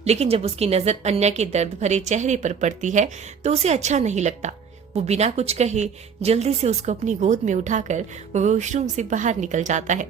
लेकिन जब उसकी नजर अन्या के दर्द भरे चेहरे पर पड़ती है तो उसे अच्छा नहीं लगता। वो बिना कुछ कहे जल्दी से उसको अपनी गोद में उठाकर वॉशरूम से बाहर निकल जाता है।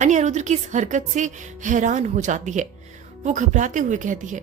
अन्या रुद्र की इस हरकत से हैरान हो जाती है। वो घबराते हुए कहती है,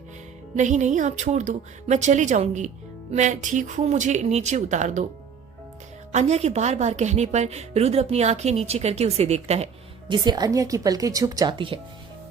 नहीं नहीं, आप छोड़ दो, मैं चली जाऊंगी, मैं ठीक हूं, मुझे नीचे उतार दो। अन्या के बार बार कहने पर रुद्र अपनी आंखें नीचे करके उसे देखता है, जिसे अन्या की पलकें झुक जाती है।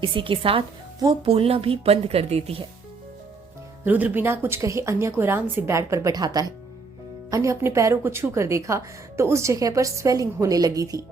इसी के साथ वो बोलना भी बंद कर देती है। रुद्र बिना कुछ कहे अन्या को आराम से बेड पर बैठाता है। अन्या अपने पैरों को छू कर देखा तो उस जगह पर स्वेलिंग होने लगी थी।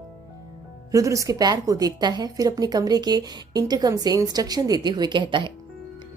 रुद्र उसके पैर को देखता है, फिर अपने कमरे के इंटरकम से इंस्ट्रक्शन देते हुए कहता है,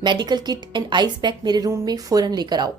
medical kit and ice pack मेरे रूम में फौरन लेकर आओ।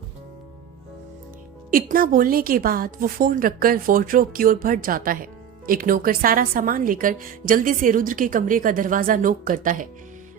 इतना बोलने के बाद वो फोन रखकर वार्डरोब की ओर बढ़ जाता है। एक नौकर सारा सामान लेकर जल्दी से रुद्र के कमरे का दरवाजा नॉक करता है।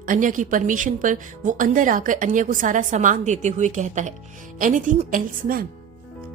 अन्या की परमिशन पर वो अंदर आकर अन्या को सारा सामान देते हुए कहता है, एनीथिंग एल्स मैम।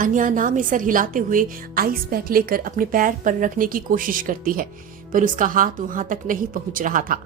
अन्या ना में सर हिलाते हुए आइस पैक लेकर अपने पैर पर रखने की कोशिश करती है, पर उसका हाथ वहां तक नहीं पहुंच रहा था।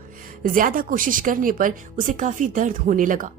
ज्यादा कोशिश करने पर उसे काफी दर्द होने लगा।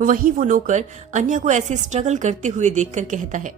वहीं वो नौकर अन्या को ऐसे स्ट्रगल करते हुए देखकर कहता है,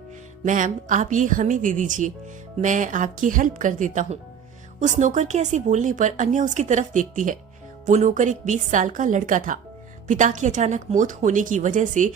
मैम आप ये हमें दे दीजिए, मैं आपकी हेल्प कर देता हूँ। उस नौकर के ऐसे बोलने पर अन्या उसकी तरफ देखती है। वो नौकर एक 20 साल का लड़का था। पिता की अचानक मौत होने की वजह से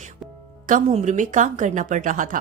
कम उम्र में काम करना पड़ रहा था।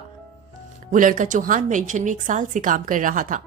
वो लड़का चौहान मेंशन में 1 साल से काम कर रहा था।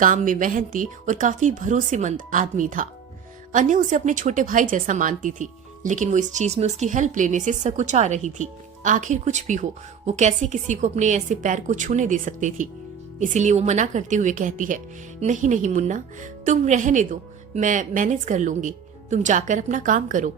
काम में मेहनती और काफी भरोसेमंद आदमी था। अन्या उसे अपने छोटे भाई जैसा मानती थी, लेकिन वो इस चीज में उसकी हेल्प लेने से सकुचा रही थी। आखिर कुछ भी हो, वो कैसे किसी को अपने ऐसे पैर को छूने दे सकती थी। इसीलिए वो मना करते हुए कहती है, नहीं नहीं मुन्ना, तुम रहने दो, मैं मैनेज कर लूंगी, तुम जाकर अपना काम करो।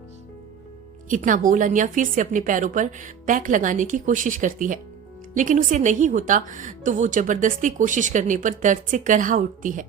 इतना बोल अन्या फिर से अपने पैरों पर पैक लगाने की कोशिश करती है, लेकिन उसे नहीं होता तो वो जबरदस्ती कोशिश करने पर दर्द से करहा उठती है।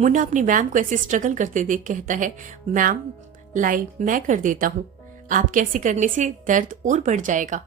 मुन्ना अपनी मैम को ऐसे स्ट्रगल करते देख कहता है, मैम लाई मैं कर देता हूँ, आप कैसे करने से दर्द और बढ़ जाएगा।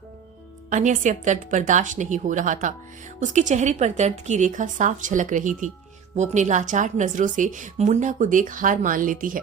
अन्या से अब दर्द बर्दाश्त नहीं हो रहा था। उसके चेहरे पर दर्द की रेखा साफ झलक रही थी। वो अपने लाचार नजरों से मुन्ना को देख हार मान लेती है।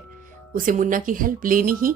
उसे मुन्ना की हेल्प लेनी ही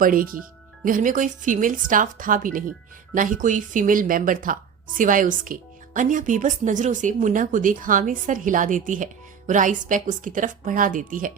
पड़ेगी। घर में कोई फीमेल स्टाफ था भी नहीं, ना ही कोई फीमेल मेंबर था सिवाय उसके। अन्या बेबस नजरों से मुन्ना को देख हाँ में सर हिला देती है और आइस पैक उसकी तरफ बढ़ा देती है।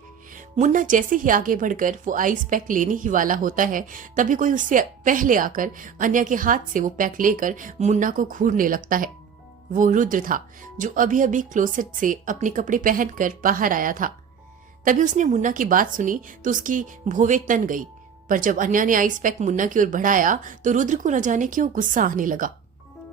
मुन्ना जैसे ही आगे बढ़कर वो आइस पैक लेने ही वाला होता है, तभी कोई उससे पहले आकर अन्या के हाथ से वो पैक लेकर मुन्ना को घूरने लगता है। वो रुद्र था, जो अभी अभी क्लोसेट से अपने कपड़े पहनकर बाहर आया था। तभी उसने मुन्ना की बात सुनी तो उसकी भौवें तन गई, पर जब अन्या ने आइस पैक मुन्ना की ओर बढ़ाया तो रुद्र को न जाने क्यों गुस्सा आने लगा।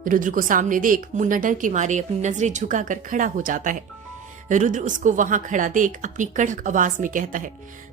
रुद्र को सामने देख मुन्ना डर के मारे अपनी नजरें झुकाकर खड़ा हो जाता है। रुद्र उसको वहां खड़ा देख अपनी कड़क आवाज में कहता है,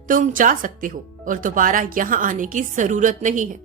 तुम जा सकते हो और दोबारा यहाँ आने की जरूरत नहीं है।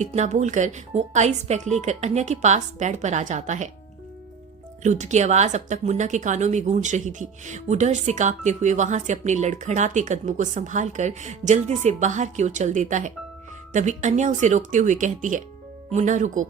इतना बोलकर वो आइस पैक लेकर अन्या के पास बेड पर आ जाता है। रुद्र की आवाज अब तक मुन्ना के कानों में गूंज रही थी। वो डर से कांपते हुए वहां से अपने लड़खड़ाते कदमों को संभाल कर जल्दी से बाहर की ओर चल देता है। तभी अन्या उसे रोकते हुए कहती है, मुन्ना रुको।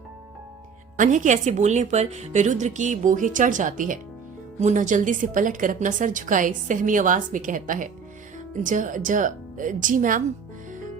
अन्या के ऐसे बोलने पर रुद्र की बोहें चढ़ जाती है। मुन्ना जल्दी से पलटकर अपना सर झुकाए सहमी आवाज में कहता है, जी मैम।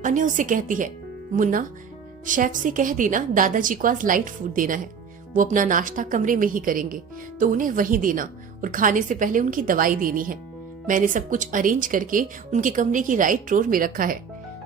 अन्या उससे कहती है, मुन्ना शेफ से कह देना दादाजी को आज लाइट फूड देना है, वो अपना नाश्ता कमरे में ही करेंगे, तो उन्हें वहीं देना और खाने से पहले उनकी दवाई देनी है। मैंने सब कुछ अरेंज करके उनके कमरे की राइट ड्रॉर में रखा है।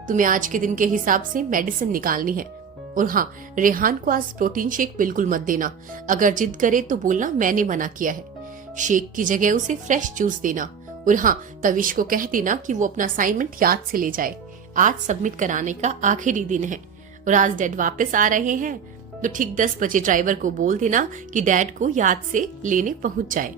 तुम्हें आज के दिन के हिसाब से मेडिसिन निकालनी है। और हाँ, रेहान को आज प्रोटीन शेक बिल्कुल मत देना। अगर जिद करे तो बोलना मैंने मना किया है। शेक की जगह उसे फ्रेश जूस देना। और हाँ, तविश को कह देना कि वो अपना असाइनमेंट याद से ले जाए। आज सबमिट कराने का आखिरी दिन है और आज डैड वापस आ रहे हैं, तो ठीक 10 बजे ड्राइवर को बोल देना कि डैड को याद से लेने पहुंच जाए।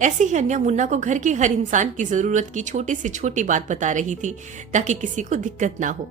ऐसे ही अन्या मुन्ना को घर के हर इंसान की जरूरत की छोटी से छोटी बात बता रही थी ताकि किसी को दिक्कत ना हो।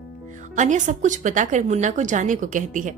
अन्या सब कुछ बताकर मुन्ना को जाने को कहती है।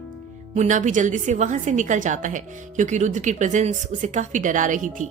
मुन्ना भी जल्दी से वहां से निकल जाता है क्योंकि रुद्र की प्रेजेंस उसे काफी डरा रही थी।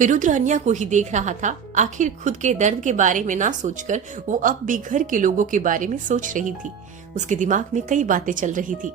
रुद्र अन्या को ही देख रहा था। आखिर खुद के दर्द के बारे में ना सोचकर वो अब भी घर के लोगों के बारे में सोच रही थी। उसके दिमाग में कई बातें चल रही थी।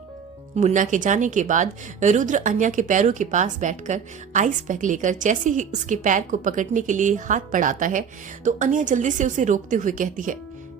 मुन्ना के जाने के बाद रुद्र अन्या के पैरों के पास बैठकर आइस पैक लेकर जैसे ही उसके पैर को पकड़ने के लिए हाथ बढ़ाता है तो अन्या जल्दी से उसे रोकते हुए कहती है,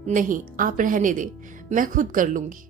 नहीं, आप रहने दे, मैं खुद कर लूंगी।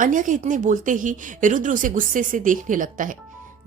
अन्या के इतने बोलते ही रुद्र उसे गुस्से से देखने लगता है,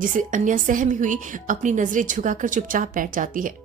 जिसे अन्या सहमी हुई अपनी नजरें झुकाकर चुपचाप बैठ जाती है।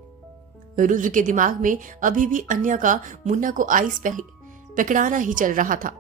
रुद्र के दिमाग में अभी भी अन्या का मुन्ना को आइस पकड़ाना ही चल रहा था।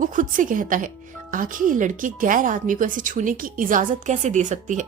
वो खुद से कहता है, आखिर ये लड़की गैर आदमी को ऐसे छूने की इजाजत कैसे दे सकती है,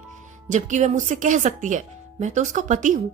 जबकि वह मुझसे कह सकती है मैं तो उसका पति हूँ।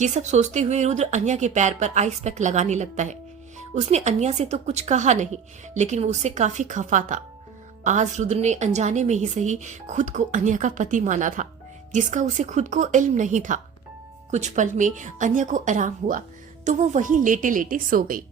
ये सब सोचते हुए रुद्र अन्या के पैर पर आइस पैक लगाने लगता है। उसने अन्या से तो कुछ कहा नहीं, लेकिन वो उससे काफी खफा था। आज रुद्र ने अनजाने में ही सही खुद को अन्या का पति माना था, जिसका उसे खुद को इल्म नहीं था। कुछ पल में अन्या को आराम हुआ तो वो वहीं लेटे लेटे सो गई।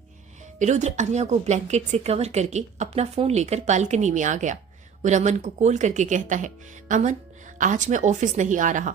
रुद्र अन्या को ब्लैंकेट से कवर करके अपना फोन लेकर बालकनी में आ गया और अमन को कॉल करके कहता है, अमन, आज मैं ऑफिस नहीं आ रहा।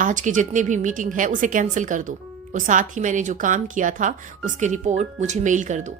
आज के जितने भी मीटिंग है उसे कैंसिल कर दो और साथ ही मैंने जो काम किया था उसके रिपोर्ट मुझे मेल कर दो।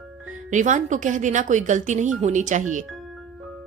रिवान को कह देना कोई गलती नहीं होनी चाहिए।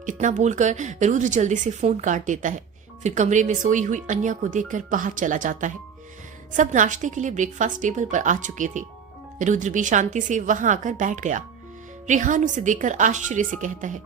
इतना बोलकर रुद्र जल्दी से फोन काट देता है। फिर कमरे में सोई हुई अन्या को देखकर बाहर चला जाता है। सब नाश्ते के लिए ब्रेकफास्ट टेबल पर आ चुके थे। रुद्र भी शांति से वहां आकर बैठ गया। रेहान उसे देखकर आश्चर्य से कहता है,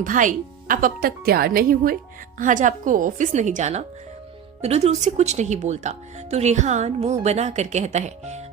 भाई, आप अब तक तैयार नहीं हुए? आज आपको ऑफिस नहीं जाना? रुद्र उससे कुछ नहीं बोलता तो रेहान मुंह बनाकर कहता है,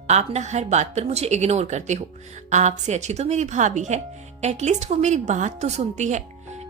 आप ना हर बात पर मुझे इग्नोर करते हो। आपसे अच्छी तो मेरी भाभी है, एटलीस्ट वो मेरी बात तो सुनती है।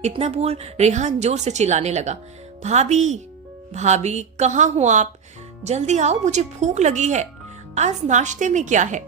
इतना बोल रेहान जोर से चिल्लाने लगा, भाभी, भाभी, कहाँ हो आप? जल्दी आओ, मुझे भूख लगी है। आज नाश्ते में क्या है?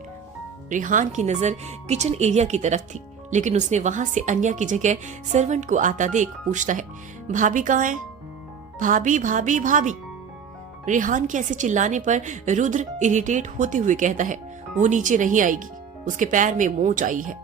रेहान की नजर किचन एरिया की तरफ थी, लेकिन उसने वहां से अन्या की जगह सर्वेंट को आता देख पूछता है, भाभी कहाँ है? भाभी, भाभी, भाभी। रेहान के ऐसे चिल्लाने पर रुद्र इरिटेट होते हुए कहता है, वो नीचे नहीं आएगी, उसके पैर में मोच आई है।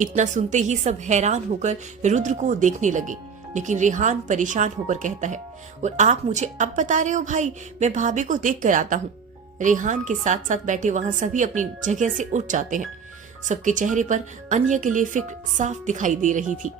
इतना सुनते ही सब हैरान होकर रुद्र को देखने लगे, लेकिन रेहान परेशान होकर कहता है, और आप मुझे अब बता रहे हो भाई? मैं भाभी को देख कर आता हूँ। रेहान के साथ साथ बैठे वहां सभी अपनी जगह से उठ जाते हैं। सबके चेहरे पर अन्य के लिए फिक्र साफ दिखाई दे रही थी।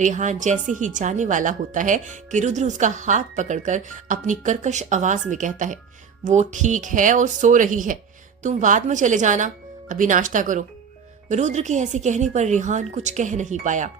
रेहान जैसे ही जाने वाला होता है कि रुद्र उसका हाथ पकड़कर अपनी कर्कश आवाज में कहता है, वो ठीक है और सो रही है, तुम बाद में चले जाना, अभी नाश्ता करो। रुद्र के ऐसे कहने पर रेहान कुछ कह नहीं पाया।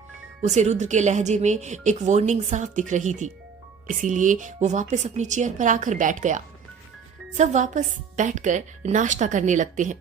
उसे रुद्र के लहजे में एक वार्निंग साफ दिख रही थी, इसीलिए वो वापस अपनी चेयर पर आकर बैठ गया। सब वापस बैठकर नाश्ता करने लगते हैं।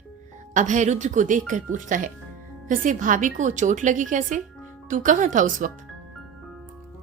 अभय रुद्र को देखकर पूछता है, वैसे भाभी को चोट लगी कैसे? तू कहाँ था उस वक्त?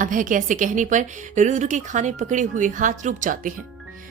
अभय के ऐसे कहने पर रुद्र के खाने पकड़े हुए हाथ रुक जाते हैं,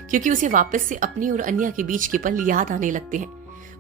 क्योंकि उसे वापस से अपनी और अन्या के बीच के पल याद आने लगते हैं।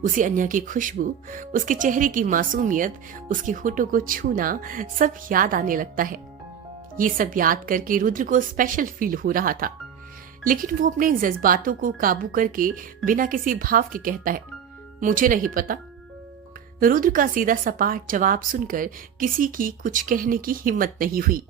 उसे अन्या की खुशबू, उसके चेहरे की मासूमियत, उसके होठों को छूना सब याद आने लगता है। ये सब याद करके रुद्र को स्पेशल फील हो रहा था, लेकिन वो अपने जज्बातों को काबू करके बिना किसी भाव के कहता है, मुझे नहीं पता। रुद्र का सीधा सपाट जवाब सुनकर किसी की कुछ कहने की हिम्मत नहीं हुई।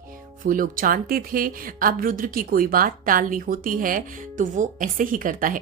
वो लोग जानते थे अब रुद्र की कोई बात टालनी होती है तो वो ऐसे ही करता है।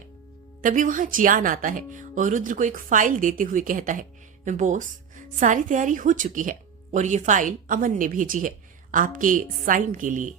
तभी वहां जियान आता है और रुद्र को एक फाइल देते हुए कहता है, बॉस, सारी तैयारी हो चुकी है और ये फाइल अमन ने भेजी है आपके साइन के लिए।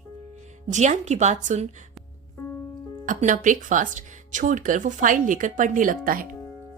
जियान की बात सुन अपना ब्रेकफास्ट छोड़कर वो फाइल लेकर पढ़ने लगता है।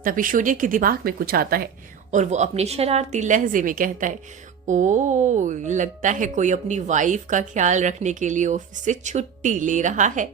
तभी शौर्य के दिमाग में कुछ आता है और वो अपने शरारती लहजे में कहता है, ओ, लगता है कोई अपनी वाइफ का ख्याल रखने के लिए ऑफिस से छुट्टी ले रहा है।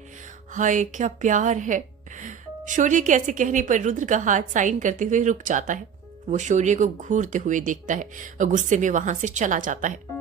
हाय क्या प्यार है। शौर्य के ऐसे कहने पर रुद्र का हाथ साइन करते हुए रुक जाता है। वो शौर्य को घूरते हुए देखता है और गुस्से में वहां से चला जाता है।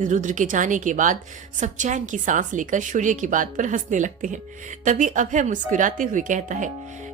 रुद्र के जाने के बाद सब चैन की सांस लेकर शौर्य की बात पर हंसने लगते हैं। तभी अभय मुस्कुराते हुए कहता है,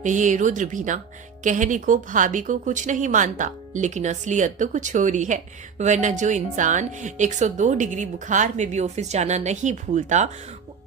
ये रुद्र भी ना, कहने को भाभी को कुछ नहीं मानता, लेकिन असलियत तो कुछ और ही है। वरना जो इंसान 102 डिग्री बुखार में भी ऑफिस जाना नहीं भूलता,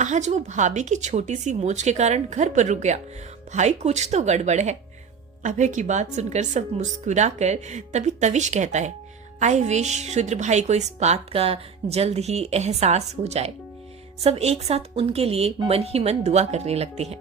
आज वो भाभी की छोटी सी मोच के कारण घर पर रुक गया। भाई कुछ तो गड़बड़ है। अभय की बात सुनकर सब मुस्कुराकर तभी तविश कहता है, आई विश रुद्र भाई को इस बात का जल्द ही एहसास हो जाए। सब एक साथ उनके लिए मन ही मन दुआ करने लगते हैं।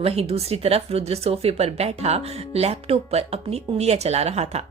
वहीं दूसरी तरफ रुद्र सोफे पर बैठा लैपटॉप पर अपनी उंगलियां चला रहा था।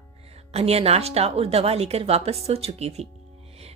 अन्या नाश्ता और दवा लेकर वापस सो चुकी थी।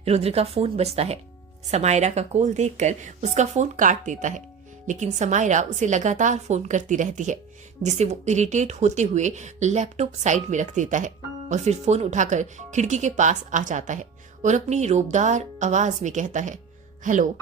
रुद्र का फोन बजता है। समायरा का कॉल देखकर उसका फोन काट देता है, लेकिन समायरा उसे लगातार फोन करती रहती है, जिससे वो इरिटेट होते हुए लैपटॉप साइड में रख देता है और फिर फोन उठाकर खिड़की के पास आ जाता है और अपनी रोबदार आवाज में कहता है, हेलो।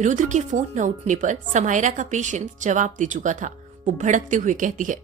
रुद्र के फोन न उठने पर समायरा का पेशेंस जवाब दे चुका था। वो भड़कते हुए कहती है,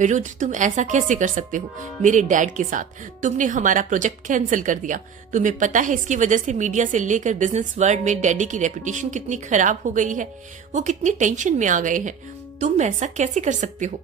रुद्र तुम ऐसा कैसे कर सकते हो मेरे डैड के साथ? तुमने हमारा प्रोजेक्ट कैंसिल कर दिया। तुम्हें पता है इसकी वजह से मीडिया से लेकर बिजनेस वर्ल्ड में डैडी की रेपुटेशन कितनी खराब हो गई है। वो कितनी टेंशन में आ गए हैं। तुम ऐसा कैसे कर सकते हो?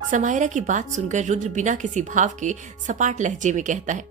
समायरा की बात सुनकर रुद्र बिना किसी भाव के सपाट लहजे में कहता है,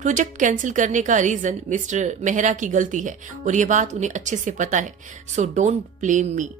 प्रोजेक्ट कैंसिल करने का रीजन मिस्टर मेहरा की गलती है और ये बात उन्हें अच्छे से पता है, so don't blame me.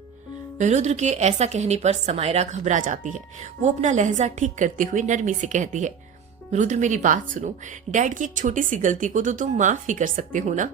Rudra के ऐसा कहने पर समायरा घबरा जाती है। वो अपना लहजा ठीक करते हुए नरमी से कहती है, रुद्र मेरी बात सुनो, डैड की एक छोटी सी गलती को तो तुम माफ ही कर सकते हो ना।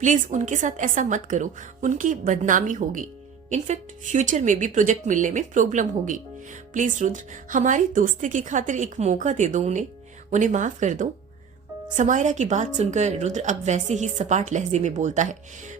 प्लीज उनके साथ ऐसा मत करो, उनकी बदनामी होगी। इनफैक्ट फ्यूचर में भी प्रोजेक्ट मिलने में प्रॉब्लम होगी। प्लीज रुद्र हमारी दोस्ती की खातिर एक मौका दे दो, उन्हें माफ कर दो। समायरा की बात सुनकर रुद्र अब वैसे ही सपाट लहजे में बोलता है,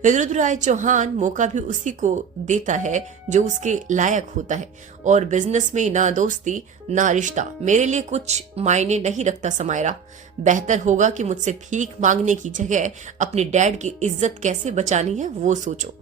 रुद्र राय चौहान मौका भी उसी को देता है जो उसके लायक होता है, और बिजनेस में ना दोस्ती ना रिश्ता मेरे लिए कुछ मायने नहीं रखता। समायरा, बेहतर होगा कि मुझसे भीख मांगने की जगह अपने डैड की इज्जत कैसे बचानी है वो सोचो।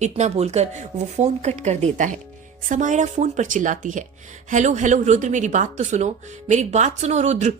इतना बोलकर वो फोन कट कर देता है। समायरा फोन पर चिल्लाती है, हेलो हेलो रुद्र मेरी बात तो सुनो, मेरी बात सुनो रुद्र।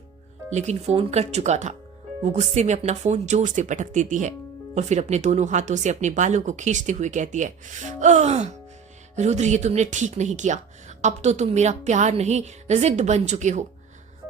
लेकिन फोन कट चुका था। वो गुस्से में अपना फोन जोर से पटक देती है और फिर अपने दोनों हाथों से अपने बालों को खींचते हुए कहती है, रुद्र ये तुमने ठीक नहीं किया। अब तो तुम मेरा प्यार नहीं जिद बन चुके हो।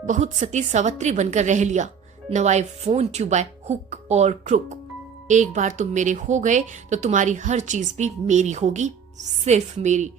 बहुत सती सवत्री बनकर रह लिया। Now I want you by hook और क्रुक। एक बार तुम मेरे हो गए तो तुम्हारी हर चीज भी मेरी होगी, सिर्फ मेरी।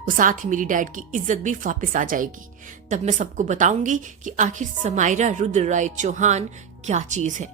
और साथ ही मेरी डैड की इज्जत भी वापस आ जाएगी। तब मैं सबको बताऊंगी कि आखिर समायरा रुद्र राय चौहान क्या चीज है।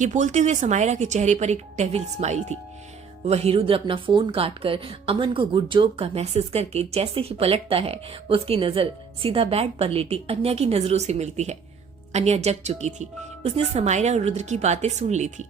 ये बोलते हुए समायरा के चेहरे पर एक डेविल स्माइल थी। वही रुद्र अपना फोन काटकर अमन को गुड जॉब का मैसेज करके जैसे ही पलटता है, उसकी नजर सीधा बेड पर लेटी अन्या की नजरों से मिलती है। अन्या जग चुकी थी। उसने समायरा और रुद्र की बातें सुन ली थी।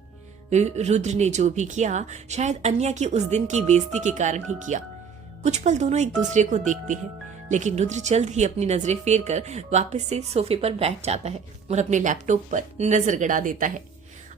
रुद्र ने जो भी किया शायद अन्या की उस दिन की बेइज्जती के कारण ही किया। कुछ पल दोनों एक दूसरे को देखते हैं, लेकिन रुद्र जल्द ही अपनी नजरें फेर कर वापस से सोफे पर बैठ जाता है और अपने लैपटॉप पर नजर गड़ा देता है।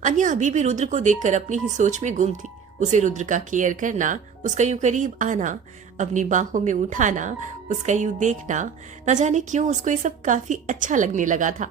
अन्या अभी भी रुद्र को देखकर अपनी ही सोच में गुम थी। उसे रुद्र का केयर करना, उसका यूं करीब आना, अपनी बाहों में उठाना, उसका यूं देखना, न जाने क्यों उसको ये सब काफी अच्छा लगने लगा था।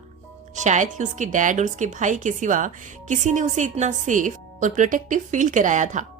शायद ही उसके डैड और उसके भाई के सिवा किसी ने उसे इतना सेफ और प्रोटेक्टिव फील कराया था।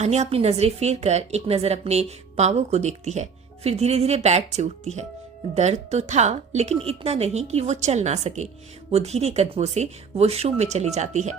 अन्या अपनी नजरें फेर कर एक नजर अपने पावों को देखती है, फिर धीरे धीरे बेड से उठती है। दर्द तो था, लेकिन इतना नहीं कि वो चल ना सके। वो धीरे कदमों से वॉशरूम में चली जाती है।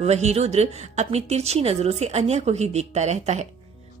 वही रुद्र अपनी तिरछी नजरों से अन्या को ही देखता रहता है।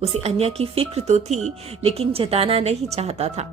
उसे अन्या की फिक्र तो थी, लेकिन जताना नहीं चाहता था।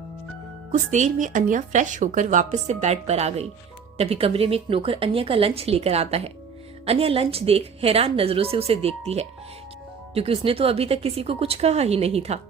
कुछ देर में अन्या फ्रेश होकर वापस से बेड पर आ गई। तभी कमरे में एक नौकर अन्या का लंच लेकर आता है। अन्या लंच देख हैरान नजरों से उसे देखती है, क्योंकि उसने तो अभी तक किसी को कुछ कहा ही नहीं था।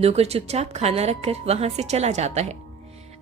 नौकर चुपचाप खाना रखकर वहां से चला जाता है।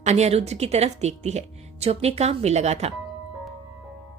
अन्या रुद्र की तरफ देखती है, जो अपने काम में लगा था।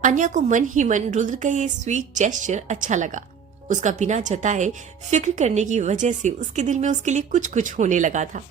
अन्या को मन ही मन रुद्र का ये स्वीट जेस्चर अच्छा लगा। उसका बिना जताए फिक्र करने की वजह से उसके दिल में उसके लिए कुछ कुछ होने लगा था।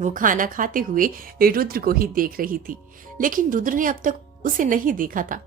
वो खाना खाते हुए रुद्र को ही देख रही थी, लेकिन रुद्र ने अब तक उसे नहीं देखा था।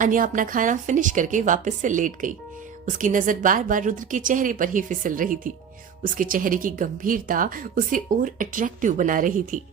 अन्या अपना खाना फिनिश करके वापस से लेट गई। उसकी नजर बार बार रुद्र के चेहरे पर ही फिसल रही थी। उसके चेहरे की गंभीरता उसे और अट्रैक्टिव बना रही थी।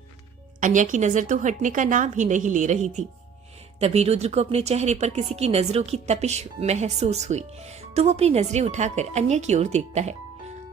अन्या की नजर तो हटने का नाम ही नहीं ले रही थी। तभी रुद्र को अपने चेहरे पर किसी की नजरों की तपिश महसूस हुई, तो वो अपनी नजरें उठाकर अन्या की ओर देखता है।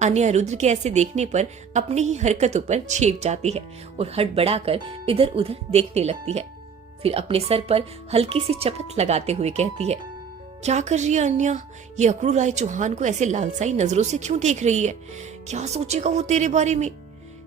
अन्या रुद्र के ऐसे देखने पर अपनी ही हरकतों पर छेप जाती है और हड़बड़ाकर इधर उधर देखने लगती है। फिर अपने सर पर हल्की सी चपत लगाते हुए कहती है, क्या कर रही है अन्या? ये अक्रू राय चौहान को ऐसे लालसाई नजरों से क्यों देख रही है? क्या सोचेगा वो तेरे बारे में?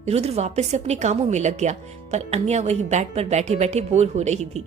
रुद्र वापस से अपने कामों में लग गया, पर अन्या वही बेड पर बैठे बैठे बोर हो रही थी।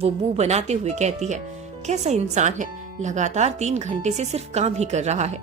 वो मुंह बनाते हुए कहती है, कैसा इंसान है, लगातार 3 घंटे से सिर्फ काम ही कर रहा है।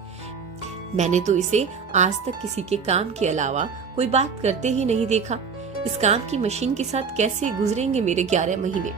मैंने तो इसे आज तक किसी के काम के अलावा कोई बात करते ही नहीं देखा। इस काम की मशीन के साथ कैसे गुजरेंगे मेरे 11 महीने।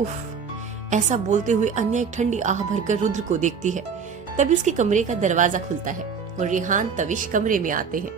उफ। ऐसा बोलते हुए अन्या एक ठंडी आह भरकर रुद्र को देखती है। तभी उसके कमरे का दरवाजा खुलता है और रेहान तविश कमरे में आते हैं।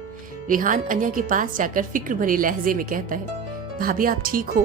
रेहान अन्या के पास जाकर फिक्र भरे लहजे में कहता है, भाभी आप ठीक हो?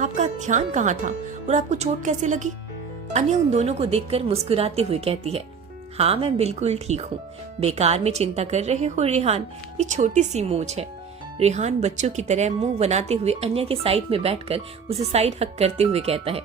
आपका ध्यान कहाँ था और आपको चोट कैसे लगी? अन्या उन दोनों को देखकर मुस्कुराते हुए कहती है, हाँ मैं बिल्कुल ठीक हूँ। बेकार में चिंता कर रहे हो रेहान, ये छोटी सी मूंछ है। रेहान बच्चों की तरह मुंह बनाते हुए अन्या के साइड में बैठकर उसे साइड हक करते हुए कहता है,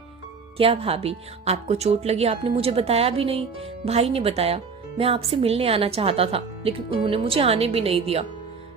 क्या भाभी आपको चोट लगी? आपने मुझे बताया भी नहीं। भाई ने बताया। मैं आपसे मिलने आना चाहता था लेकिन उन्होंने मुझे आने भी नहीं दिया।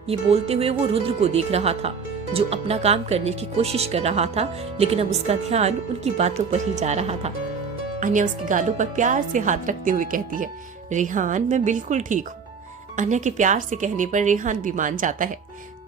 ये बोलते हुए वो रुद्र को देख रहा था जो अपना काम करने की कोशिश कर रहा था, लेकिन अब उसका ध्यान उनकी बातों पर ही जा रहा था। अन्या उसके गालों पर प्यार से हाथ रखते हुए कहती है, रेहान मैं बिल्कुल ठीक हूँ। अन्या के प्यार से कहने पर रेहान भी मान जाता है।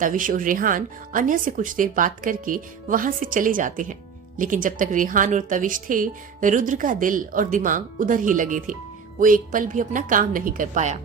तविश और रेहान अन्या से कुछ देर बात करके वहां से चले जाते हैं, लेकिन जब तक रेहान और तविश थे, रुद्र का दिल और दिमाग उधर ही लगे थे। वो एक पल भी अपना काम नहीं कर पाया।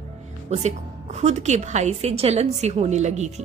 उसे खुद के भाई से जलन सी होने लगी थी।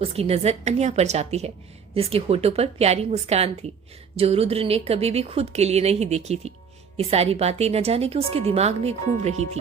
उसकी नजर अन्या पर जाती है, जिसके होठों पर प्यारी मुस्कान थी, जो रुद्र ने कभी भी खुद के लिए नहीं देखी थी। ये सारी बातें न जाने कि उसके दिमाग में घूम रही थी।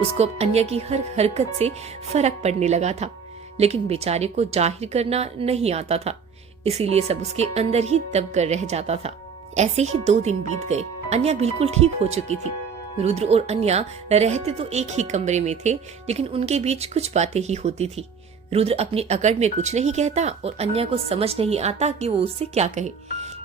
उसको अब अन्या की हर हरकत से फर्क पड़ने लगा था, लेकिन बेचारे को जाहिर करना नहीं आता था, इसीलिए सब उसके अंदर ही दब कर रह जाता था। ऐसे ही 2 दिन बीत गए। अन्या बिल्कुल ठीक हो चुकी थी। रुद्र और अन्या रहते तो एक ही कमरे में थे, लेकिन उनके बीच कुछ बातें ही होती थी। रुद्र अपनी अकड़ में कुछ नहीं कहता और अन्या को समझ नहीं आता कि वो उससे क्या कहे।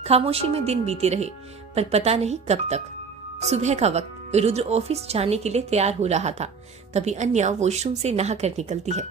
खामोशी में दिन बीते रहे, पर पता नहीं कब तक। सुबह का वक्त, रुद्र ऑफिस जाने के लिए तैयार हो रहा था। तभी अन्या वॉशरूम से नहाकर निकलती है।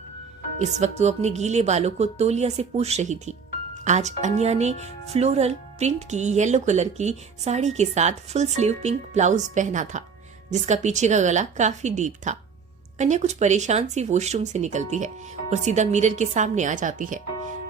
इस वक्त वो अपने गीले बालों को तौलिया से पूछ रही थी। आज अन्या ने फ्लोरल प्रिंट की येलो कलर की साड़ी के साथ फुल स्लीव पिंक ब्लाउज पहना था, जिसका पीछे का गला काफी डीप था। अन्या कुछ परेशान सी वॉशरूम से निकलती है और सीधा मिरर के सामने आ जाती है।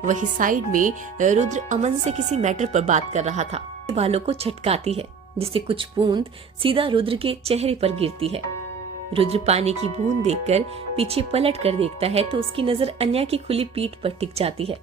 वही साइड में रुद्र अमन से किसी मैटर पर बात कर रहा था। बालों को झटकाती है, जिससे कुछ बूंद सीधा रुद्र के चेहरे पर गिरती है। रुद्र पानी की बूंद देखकर पीछे पलट कर देखता है तो उसकी नजर अन्या की खुली पीठ पर टिक जाती है।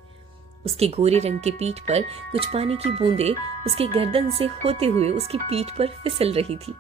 उसके गोरे रंग के पीठ पर कुछ पानी की बूंदें उसके गर्दन से होते हुए उसकी पीठ पर फिसल रही थी।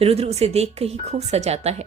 रुद्र उसे देख कर ही खूब सजाता है।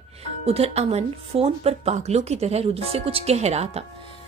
उधर अमन फोन पर पागलों की तरह रुद्र से कुछ कह रहा था,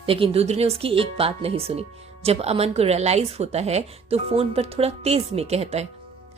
लेकिन रुद्र ने उसकी एक बात नहीं सुनी। जब अमन को रियलाइज होता है तो फोन पर थोड़ा तेज में कहता है,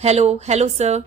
हेलो हेलो सर,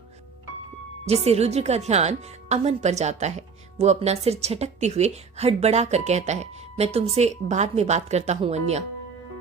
जिससे रुद्र का ध्यान अमन पर जाता है। वो अपना सिर झटकते हुए हड़बड़ा कर कहता है, मैं तुमसे बाद में बात करता हूँ अन्या।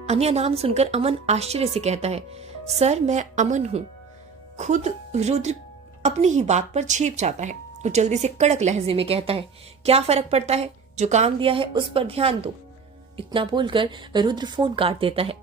अन्या नाम सुनकर अमन आश्चर्य से कहता है, सर मैं अमन हूँ। खुद रुद्र अपनी ही बात पर छेप जाता है और जल्दी से कड़क लहजे में कहता है, क्या फर्क पड़ता है, जो काम दिया है उस पर ध्यान दो। इतना बोलकर रुद्र फोन काट देता है।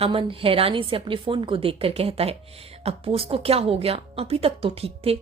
अमन हैरानी से अपने फोन को देखकर कहता है, अब पोस को क्या हो गया, अभी तक तो ठीक थे।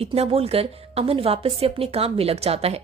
इतना बोलकर अमन वापस से अपने काम में लग जाता है।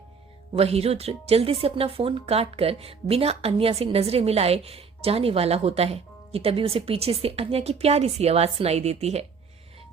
वही रुद्र जल्दी से अपना फोन काट कर बिना अन्या से नजरें मिलाए जाने वाला होता है कि तभी उसे पीछे से अन्या की प्यारी सी आवाज सुनाई देती है,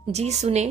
जी सुने।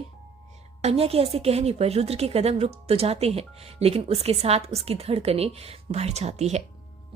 अन्या के ऐसे कहने पर रुद्र के कदम रुक तो जाते हैं, लेकिन उसके साथ उसकी धड़कनें बढ़ जाती है।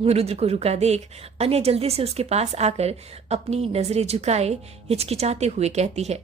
रुद्र को रुका देख अन्या जल्दी से उसके पास आकर अपनी नजरें झुकाए हिचकिचाते हुए कहती है,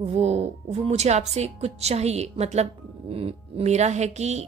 वो मुझे आपसे कुछ चाहिए, मतलब मेरा है कि।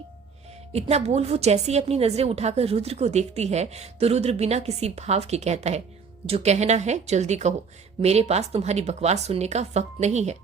इतना बोल वो जैसे ही अपनी नजरें उठाकर रुद्र को देखती है तो रुद्र बिना किसी भाव के कहता है, जो कहना है जल्दी कहो, मेरे पास तुम्हारी बकवास सुनने का वक्त नहीं है।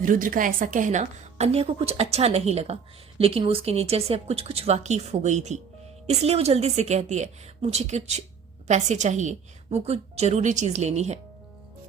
रुद्र का ऐसा कहना अन्या को कुछ अच्छा नहीं लगा, लेकिन वो उसके नेचर से अब कुछ कुछ वाकिफ हो गई थी। इसलिए वो जल्दी से कहती है, मुझे कुछ पैसे चाहिए, वो कुछ जरूरी चीज लेनी है।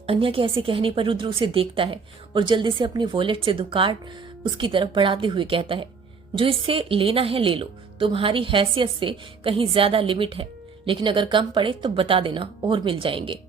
अन्या के ऐसे कहने पर रुद्र उसे देखता है और जल्दी से अपनी वॉलेट से 2 कार्ड उसकी तरफ बढ़ाते हुए कहता है, जो इससे लेना है ले लो, तुम्हारी हैसियत से कहीं ज्यादा लिमिट है, लेकिन अगर कम पड़े तो बता देना और मिल जाएंगे।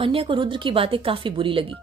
अन्या को रुद्र की बातें काफी बुरी लगी,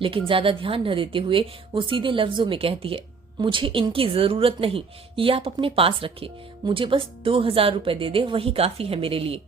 लेकिन ज्यादा ध्यान न देते हुए वो सीधे लफ्जों में कहती है, मुझे इनकी जरूरत नहीं, ये आप अपने पास रखे, मुझे बस 2000 रुपए दे दे, वही काफी है मेरे लिए।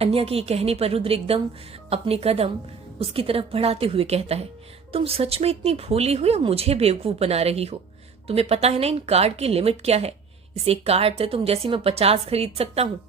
अन्या के कहने पर रुद्र एकदम अपने कदम उसकी तरफ बढ़ाते हुए कहता है, तुम सच में इतनी भोली हो या मुझे बेवकूफ बना रही हो? तुम्हें पता है ना इन कार्ड की लिमिट क्या है? इस एक कार्ड से तुम जैसी मैं 50 खरीद सकता हूँ।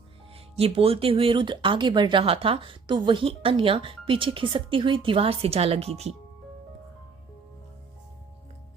ये बोलते हुए रुद्र आगे बढ़ रहा था तो वहीं अन्या पीछे खिसकती हुई दीवार से जा लगी थी।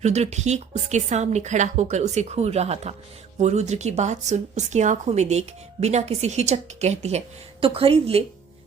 रुद्र ठीक उसके सामने खड़ा होकर उसे घूर रहा था। वो रुद्र की बात सुन उसकी आंखों में देख बिना किसी हिचक के कहती है, तो खरीद ले,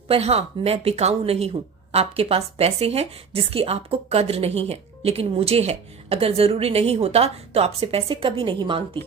पर हाँ मैं बिकाऊ नहीं हूँ। आपके पास पैसे हैं जिसकी आपको कद्र नहीं है, लेकिन मुझे है। अगर जरूरी नहीं होता तो आपसे पैसे कभी नहीं मांगती।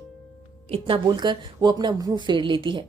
इतना बोलकर वो अपना मुंह फेर लेती है।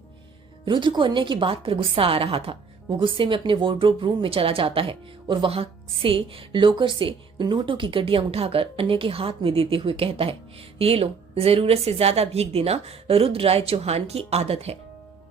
रुद्र को अन्य की बात पर गुस्सा आ रहा था। वो गुस्से में अपने वार्डरोब रूम में चला जाता है और वहां से लॉकर से नोटों की गड्डियां उठाकर अन्य के हाथ में देते हुए कहता है, ये लो, जरूरत से ज्यादा भीख देना रुद्र राय चौहान की आदत है।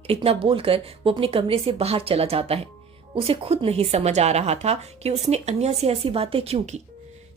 इतना बोलकर वो अपने कमरे से बाहर चला जाता है। उसे खुद नहीं समझ आ रहा था कि उसने अन्या से ऐसी बातें क्यों की।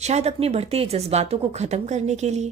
शायद अपने बढ़ते जज्बातों को खत्म करने के लिए।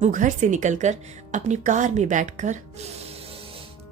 वो घर से निकलकर अपनी कार में बैठकर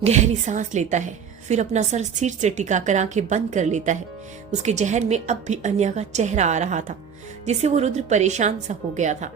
गहरी सांस लेता है, फिर अपना सर सीट से टिकाकर आंखें बंद कर लेता है। उसके जहन में अब भी अन्या का चेहरा आ रहा था, जिससे वो रुद्र परेशान सा हो गया था।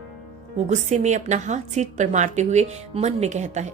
वो गुस्से में अपना हाथ सीट पर मारते हुए मन में कहता है,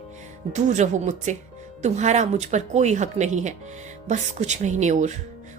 दूर रहो मुझसे, तुम्हारा मुझ पर कोई हक नहीं है। बस कुछ महीने और,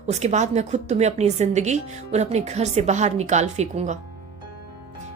उसके बाद मैं खुद तुम्हें अपनी जिंदगी और अपने घर से बाहर निकाल फेंकूंगा।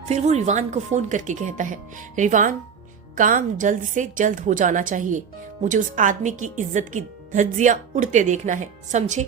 फिर वो रिवान को फोन करके कहता है, रिवान, काम जल्द से जल्द हो जाना चाहिए, मुझे उस आदमी की इज्जत की धज्जियां उड़ते देखना है, समझे?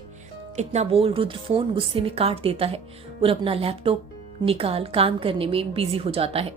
इतना बोल रुद्र फोन गुस्से में काट देता है और अपना लैपटॉप निकाल काम करने में बिजी हो जाता है।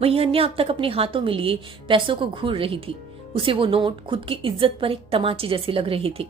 वहीं अन्या अब तक अपने हाथों में लिए पैसों को घूर रही थी। उसे वो नोट खुद की इज्जत पर एक तमाचे जैसे लग रहे थे,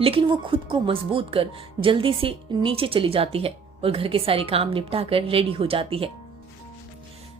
लेकिन वो खुद को मजबूत कर जल्दी से नीचे चली जाती है और घर के सारे काम निपटा कर रेडी हो जाती है।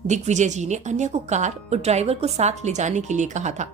दिग्विजय जी ने अन्या को कार और ड्राइवर को साथ ले जाने के लिए कहा था,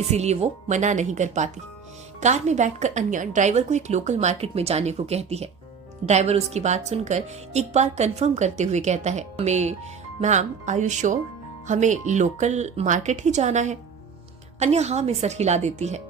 इसीलिए वो मना नहीं कर पाती। कार में बैठकर अन्या ड्राइवर को एक लोकल मार्केट में जाने को कहती है। ड्राइवर उसकी बात सुनकर एक बार कंफर्म करते हुए कहता है, मैम आर यू श्योर, हमें लोकल मार्केट ही जाना है? अन्या हाँ में सर हिला देती है।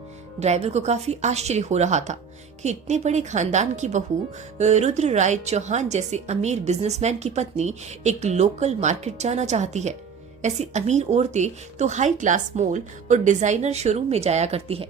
ड्राइवर को काफी आश्चर्य हो रहा था कि इतने बड़े खानदान की बहू रुद्र राय चौहान जैसे अमीर बिजनेसमैन की पत्नी एक लोकल मार्केट जाना चाहती है। ऐसी अमीर औरतें तो हाई क्लास मॉल और डिजाइनर शोरूम में जाया करती है।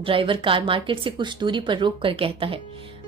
ड्राइवर कार मार्केट से कुछ दूरी पर रोक कर कहता है,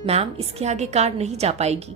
मैम इसके आगे कार नहीं जा पाएगी,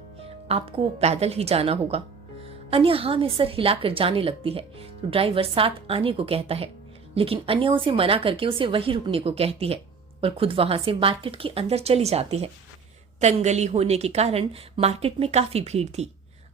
आपको पैदल ही जाना होगा। अन्या हाँ में सर हिलाकर जाने लगती है तो ड्राइवर साथ आने को कहता है, लेकिन अन्या उसे मना करके उसे वहीं रुकने को कहती है और खुद वहां से मार्केट के अंदर चली जाती है। तंग गली होने के कारण मार्केट में काफी भीड़ थी।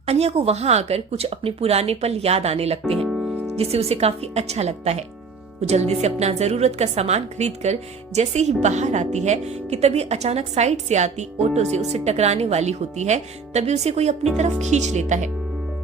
अन्या को वहां आकर कुछ अपने पुराने पल याद आने लगते हैं, जिससे उसे काफी अच्छा लगता है। वो जल्दी से अपना जरूरत का सामान खरीद कर जैसे ही बाहर आती है कि तभी अचानक साइड से आती ऑटो से उसे टकराने वाली होती है। तभी उसे कोई अपनी तरफ खींच लेता है।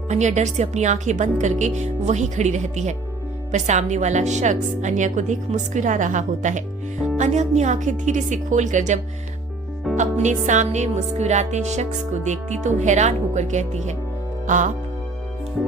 अन्या डर से अपनी आंखें बंद करके वहीं खड़ी रहती है, पर सामने वाला शख्स अन्या को देख मुस्कुरा रहा होता है। अन्या अपनी आंखें धीरे से खोलकर जब अपने सामने मुस्कुराते शख्स को देखती तो हैरान होकर कहती है, आप?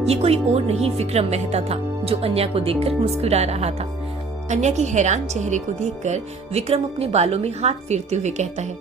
ये कोई और नहीं विक्रम मेहता था जो अन्या को देखकर मुस्कुरा रहा था। अन्या के हैरान चेहरे को देखकर विक्रम अपने बालों में हाथ फेरते हुए कहता है,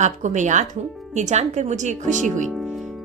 आपको मैं याद हूँ, ये जानकर मुझे खुशी हुई।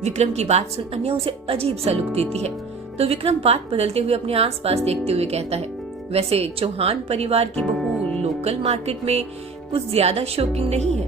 विक्रम की बात सुन अन्या उसे अजीब सा लुक देती है तो विक्रम बात बदलते हुए अपने आसपास देखते हुए कहता है, वैसे चौहान परिवार की बहू लोकल मार्केट में कुछ ज्यादा शॉकिंग नहीं है।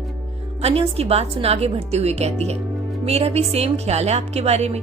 अन्या उसकी बात सुन आगे बढ़ते हुए कहती है, मेरा भी सेम ख्याल है आपके बारे में।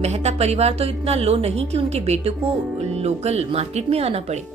मेहता परिवार तो इतना लो नहीं कि उनके बेटे को लोकल मार्केट में आना पड़े।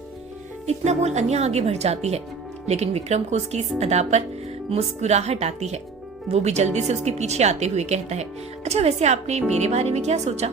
इतना बोल अन्या आगे बढ़ जाती है, लेकिन विक्रम को उसकी इस अदा पर मुस्कुराहट आती है। वो भी जल्दी से उसके पीछे आते हुए कहता है, अच्छा वैसे आपने मेरे बारे में क्या सोचा?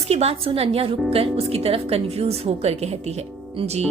उसकी बात सुन अन्या रुककर उसकी तरफ कंफ्यूज होकर कहती है, जी।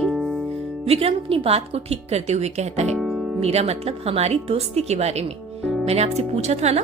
विक्रम अपनी बात को ठीक करते हुए कहता है, मेरा मतलब हमारी दोस्ती के बारे में, मैंने आपसे पूछा था ना।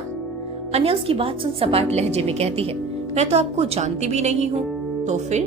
अन्या उसकी बात सुन सपाट लहजे में कहती है, मैं तो आपको जानती भी नहीं हूँ। तो फिर?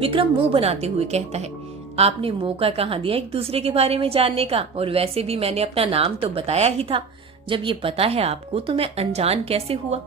विक्रम मुंह बनाते हुए कहता है, आपने मौका कहाँ दिया एक दूसरे के बारे में जानने का, और वैसे भी मैंने अपना नाम तो बताया ही था। जब ये पता है आपको तो मैं अनजान कैसे हुआ।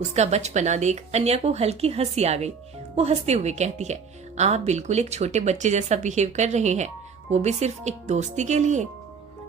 उसका बचपना देख अन्या को हल्की हंसी आ गई। वो हंसते हुए कहती है, आप बिल्कुल एक छोटे बच्चे जैसा बिहेव कर रहे हैं, वो भी सिर्फ एक दोस्ती के लिए।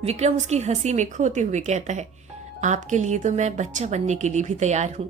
विक्रम उसकी हंसी में खोते हुए कहता है, आपके लिए तो मैं बच्चा बनने के लिए भी तैयार हूँ।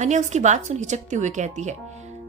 अन्या उसकी बात सुन हिचकते हुए कहती है,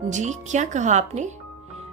जी क्या कहा आपने?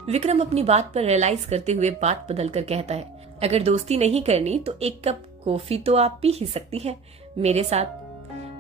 विक्रम अपनी बात पर रियलाइज करते हुए बात बदल कर कहता है, अगर दोस्ती नहीं करनी तो एक कप कॉफी तो आप पी ही सकती हैं मेरे साथ।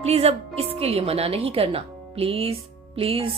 प्लीज अब इसके लिए मना नहीं करना, प्लीज प्लीज।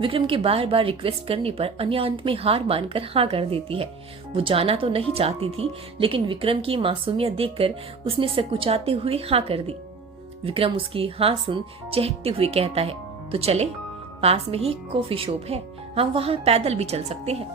विक्रम के बार बार रिक्वेस्ट करने पर अन्या अंत में हार मानकर हाँ कर देती है। वो जाना तो नहीं चाहती थी, लेकिन विक्रम की मासूमियत देखकर उसने सकुचाते हुए हाँ कर दी। विक्रम उसकी हाँ सुन चहकते हुए कहता है, तो चले, पास में ही कॉफी शॉप है, हम वहाँ पैदल भी चल सकते हैं।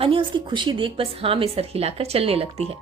अन्या उसकी खुशी देख बस हाँ में सर हिलाकर चलने लगती है।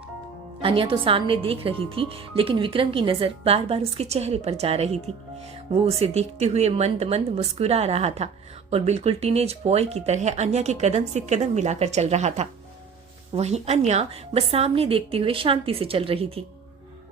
अन्या तो सामने देख रही थी, लेकिन विक्रम की नजर बार बार उसके चेहरे पर जा रही थी। वो उसे देखते हुए मंद मंद मुस्कुरा रहा था और बिल्कुल टीनेज बॉय की तरह अन्या के कदम से कदम मिलाकर चल रहा था। वहीं अन्या बस सामने देखते हुए शांति से चल रही थी।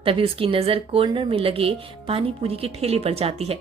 तभी उसकी नजर कॉर्नर में लगे पानी पूरी के ठेले पर जाती है।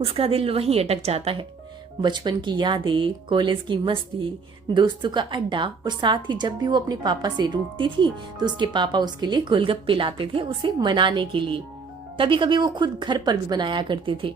उसका दिल वहीं अटक जाता है। बचपन की यादें, कॉलेज की मस्ती, दोस्तों का अड्डा, और साथ ही जब भी वो अपने पापा से रूठती थी तो उसके पापा उसके लिए गोलगप्पे लाते थे उसे मनाने के लिए। कभी कभी वो खुद घर पर भी बनाया करते थे।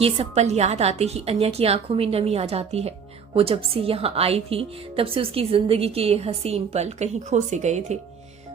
ये सब पल याद आते ही अन्या की आंखों में नमी आ जाती है। वो जब से यहाँ आई थी तब से उसकी जिंदगी के ये हसीन पल कहीं खो से गए थे।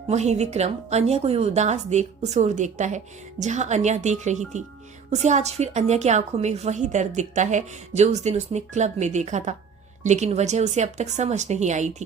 वहीं विक्रम अन्या को उदास देख उस ओर देखता है जहाँ अन्या देख रही थी। उसे आज फिर अन्या की आंखों में वही दर्द दिखता है जो उस दिन उसने क्लब में देखा था, लेकिन वजह उसे अब तक समझ नहीं आई थी।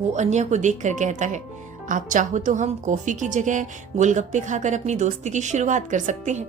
वो अन्या को देखकर कहता है, आप चाहो तो हम कॉफी की जगह गोलगप्पे खाकर अपनी दोस्ती की शुरुआत कर सकते हैं।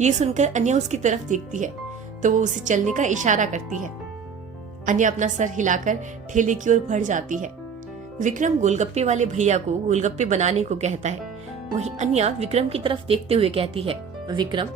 ये सुनकर अन्या उसकी तरफ देखती है तो वो उसे चलने का इशारा करती है। अन्या अपना सर हिलाकर ठेले की ओर बढ़ जाती है। विक्रम गोलगप्पे वाले भैया को गोलगप्पे बनाने को कहता है। वहीं अन्या विक्रम की तरफ देखते हुए कहती है, विक्रम।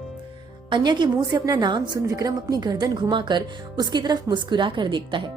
अन्या के मुंह से अपना नाम सुन विक्रम अपनी गर्दन घुमाकर उसकी तरफ मुस्कुरा कर देखता है।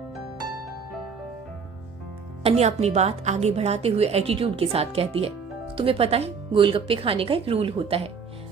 अन्या अपनी बात आगे बढ़ाते हुए एटीट्यूड के साथ कहती है, तुम्हें पता है गोलगप्पे खाने का एक रूल होता है।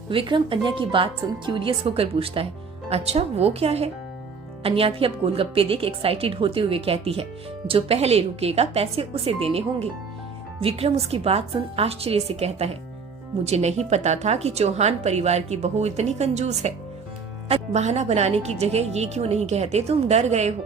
विक्रम अन्या की बात सुन क्यूरियस होकर पूछता है, अच्छा वो क्या है? अन्या भी अब गोलगप्पे देख एक्साइटेड होते हुए कहती है, जो पहले रुकेगा पैसे उसे देने होंगे। विक्रम उसकी बात सुन आश्चर्य से कहता है, मुझे नहीं पता था कि चौहान परिवार की बहू इतनी कंजूस है। बहाना बनाने की जगह ये क्यों नहीं कहते तुम डर गए हो?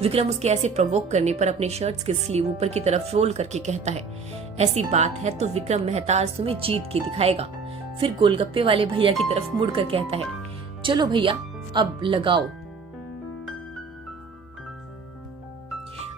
विक्रम उसके ऐसे प्रवोक करने पर अपने शर्ट्स के स्लीव ऊपर की तरफ रोल करके कहता है, ऐसी बात है तो विक्रम मेहता आज तुम्हें जीत के दिखाएगा। फिर गोलगप्पे वाले भैया की तरफ मुड़कर कहता है, चलो भैया अब लगाओ।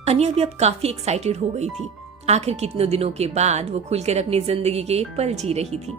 अन्या भी अब काफी एक्साइटेड हो गई थी। आखिर कितनों दिनों के बाद वो खुलकर अपनी जिंदगी के पल जी रही थी।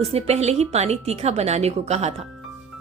उसने पहले ही पानी तीखा बनाने को कहा था।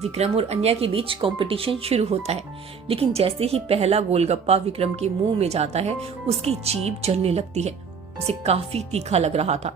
विक्रम और अन्या के बीच कंपटीशन शुरू होता है, लेकिन जैसे ही पहला गोलगप्पा विक्रम के मुंह में जाता है उसकी जीभ जलने लगती है। उसे काफी तीखा लग रहा था,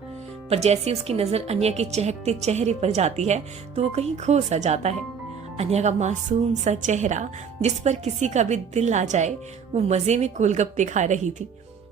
पर जैसे उसकी नजर अन्या के चहकते चेहरे पर जाती है तो वो कहीं खो सा जाता है। अन्या का मासूम सा चेहरा जिस पर किसी का भी दिल आ जाए, वो मजे में गोलगप्पे खा रही थी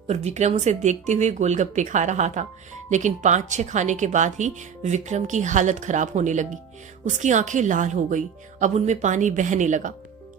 और विक्रम उसे देखते हुए गोलगप्पे खा रहा था। लेकिन 5-6 खाने के बाद ही विक्रम की हालत खराब होने लगी। उसकी आंखें लाल हो गई, अब उनमें पानी बहने लगा।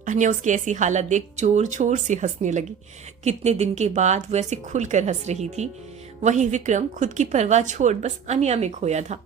अन्या उसकी ऐसी हालत देख जोर जोर से हंसने लगी। कितने दिन के बाद वो ऐसे खुलकर हंस रही थी। वहीं विक्रम खुद की परवाह छोड़ बस अन्या में खोया था।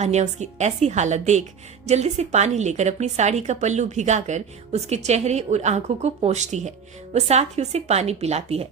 अन्या उसकी ऐसी हालत देख जल्दी से पानी लेकर अपनी साड़ी का पल्लू भिगाकर उसके चेहरे और आंखों को पोंछती है। वो साथ ही उसे पानी पिलाती है।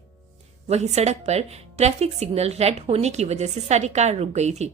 वहीं सड़क पर ट्रैफिक सिग्नल रेड होने की वजह से सारी कार रुक गई थी।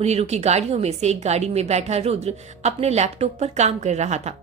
उन्हीं रुकी गाड़ियों में से एक गाड़ी में बैठा रुद्र अपने लैपटॉप पर काम कर रहा था।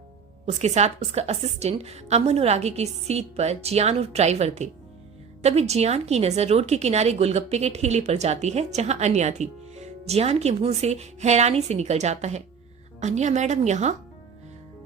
उसके साथ उसका असिस्टेंट अमन और आगे की सीट पर जियान और ड्राइवर थे। तभी जियान की नजर रोड के किनारे गोलगप्पे के ठेले पर जाती है जहां अन्या थी। जियान के मुंह से हैरानी से निकल जाता है, अन्या मैडम यहाँ?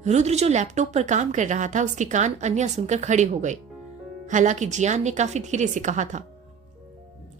रुद्र जो लैपटॉप पर काम कर रहा था उसके कान अन्या सुनकर खड़े हो गए। हालांकि जियान ने काफी धीरे से कहा था,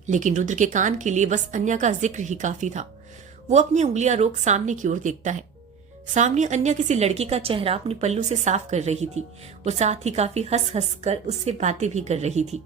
लेकिन रुद्र के कान के लिए बस अन्या का जिक्र ही काफी था। वो अपनी उंगलियां रोक सामने की ओर देखता है। सामने अन्या किसी लड़की का चेहरा अपनी पल्लू से साफ कर रही थी और साथ ही काफी हंस हंस कर उससे बातें भी कर रही थी।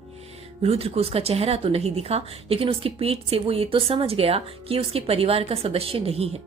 रुद्र को उसका चेहरा तो नहीं दिखा, लेकिन उसकी पीठ से वो ये तो समझ गया कि उसके परिवार का सदस्य नहीं है।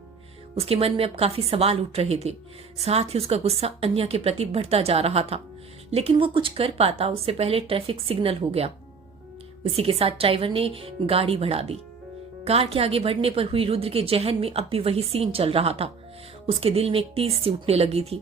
उसके मन में अब काफी सवाल उठ रहे थे। साथ ही उसका गुस्सा अन्या के प्रति बढ़ता जा रहा था, लेकिन वो कुछ कर पाता उससे पहले ट्रैफिक सिग्नल हो गया। उसी के साथ ड्राइवर ने गाड़ी बढ़ा दी। कार के आगे बढ़ने पर हुई रुद्र के जहन में अब भी वही सीन चल रहा था। उसके दिल में एक टीस सी उठने लगी थी।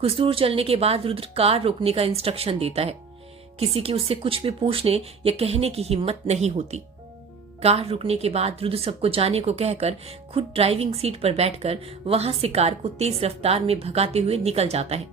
कुछ दूर चलने के बाद रुद्र कार रोकने का इंस्ट्रक्शन देता है। किसी की उससे कुछ भी पूछने या कहने की हिम्मत नहीं होती। कार रुकने के बाद रुद्र सबको जाने को कहकर खुद ड्राइविंग सीट पर बैठकर वहां से कार को तेज रफ्तार में भगाते हुए निकल जाता है।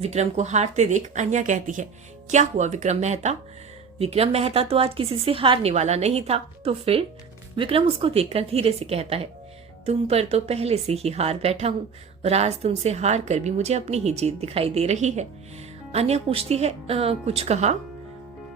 विक्रम को हारते देख अन्या कहती है, क्या हुआ विक्रम मेहता? विक्रम मेहता तो आज किसी से हारने वाला नहीं था, तो फिर? विक्रम उसको देखकर धीरे से कहता है, तुम पर तो पहले से ही हार बैठा हूँ और आज तुमसे हार कर भी मुझे अपनी ही जीत दिखाई दे रही है। अन्या पूछती है, कुछ कहा?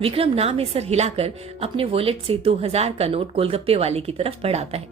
विक्रम ना में सर हिलाकर अपने वॉलेट से 2000 का नोट गोलगप्पे वाले की तरफ बढ़ाता है।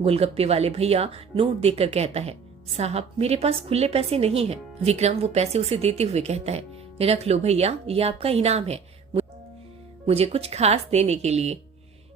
गोलगप्पे वाले भैया नोट देकर कहता है, साहब मेरे पास खुले पैसे नहीं है। विक्रम वो पैसे उसे देते हुए कहता है, रख लो भैया, ये आपका इनाम है मुझे कुछ खास देने के लिए।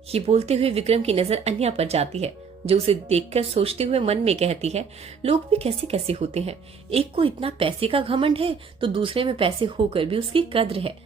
ये बोलते हुए विक्रम की नजर अन्या पर जाती है, जो उसे देखकर सोचते हुए मन में कहती है, लोग भी कैसे कैसे होते हैं। एक को इतना पैसे का घमंड है तो दूसरे में पैसे होकर भी उसकी कद्र है।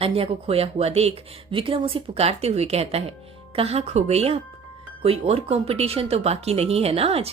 अन्या को खोया हुआ देख विक्रम उसे पुकारते हुए कहता है, कहाँ खो गई आप? कोई और कंपटीशन तो बाकी नहीं है ना आज?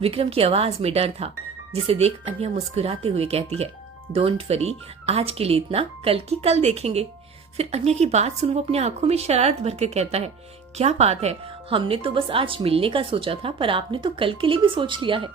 विक्रम की आवाज में डर था, जिसे देख अन्या मुस्कुराते हुए कहती है, डोंट वरी, आज के लिए इतना, कल की कल देखेंगे। फिर अन्या की बात सुन वो अपनी आंखों में शरारत भरकर कहता है, क्या बात है, हमने तो बस आज मिलने का सोचा था, पर आपने तो कल के लिए भी सोच लिया है।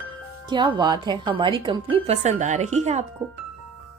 क्या बात है, हमारी कंपनी पसंद आ रही है आपको।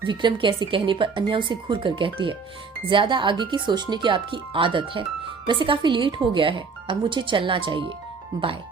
विक्रम के ऐसे कहने पर अन्या उसे घूर कर कहती है, ज्यादा आगे की सोचने की आपकी आदत है। वैसे काफी लेट हो गया है, अब मुझे चलना चाहिए, बाय।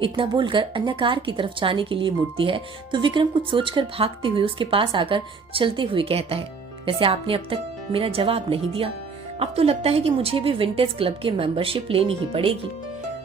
इतना बोलकर अन्या कार की तरफ जाने के लिए मुड़ती है तो विक्रम कुछ सोचकर भागते हुए उसके पास आकर चलते हुए कहता है, वैसे आपने अब तक मेरा जवाब नहीं दिया। अब तो लगता है कि मुझे भी विंटेज क्लब की मेंबरशिप लेनी ही पड़ेगी।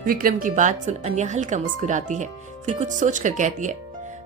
विक्रम की बात सुन अन्या हल्का मुस्कुराती है, फिर कुछ सोचकर कहती है,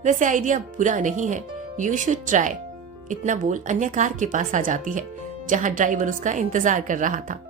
वैसे आइडिया बुरा नहीं है, यू शुड ट्राई। इतना बोल अन्या कार के पास आ जाती है, जहाँ ड्राइवर उसका इंतजार कर रहा था।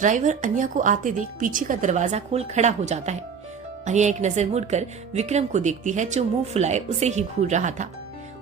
ड्राइवर अन्या को आते देख पीछे का दरवाजा खोल खड़ा हो जाता है। अन्या एक नजर मुड़कर विक्रम को देखती है, जो मुंह फुलाए उसे ही घूर रहा था।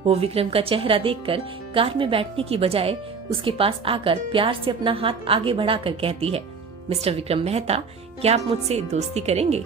वो विक्रम का चेहरा देखकर कार में बैठने की बजाय उसके पास आकर प्यार से अपना हाथ आगे बढ़ाकर कहती है, मिस्टर विक्रम मेहता, क्या आप मुझसे दोस्ती करेंगे?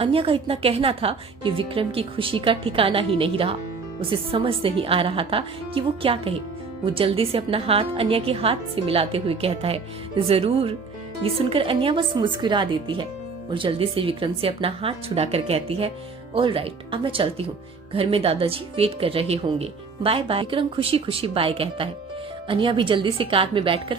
अन्या का इतना कहना था कि विक्रम की खुशी का ठिकाना ही नहीं रहा। उसे समझ नहीं आ रहा था कि वो क्या कहे। वो जल्दी से अपना हाथ अन्या के हाथ से मिलाते हुए कहता है, जरूर। ये सुनकर अन्या बस मुस्कुरा देती है और जल्दी से विक्रम से अपना हाथ छुड़ाकर कहती है, ऑल राइट, अब मैं चलती हूँ, घर में दादाजी वेट कर रहे होंगे, बाय बाय। विक्रम खुशी खुशी बाय कहता है। अन्या भी जल्दी से कार में बैठकर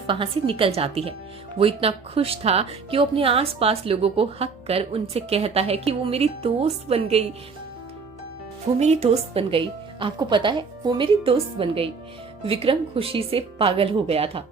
वहां से निकल जाती है। वो इतना खुश था कि वो अपने आसपास लोगों को हक कर उनसे कहता है कि वो मेरी दोस्त बन गई, वो मेरी दोस्त बन गई। आपको पता है, वो मेरी दोस्त बन गई। विक्रम खुशी से पागल हो गया था।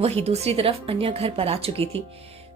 वहीं दूसरी तरफ अन्या घर पर आ चुकी थी।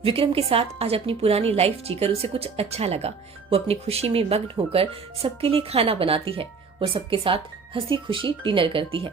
विक्रम के साथ आज अपनी पुरानी लाइफ जीकर उसे कुछ अच्छा लगा। वो अपनी खुशी में मग्न होकर सबके लिए खाना बनाती है और सबके साथ हंसी खुशी डिनर करती है।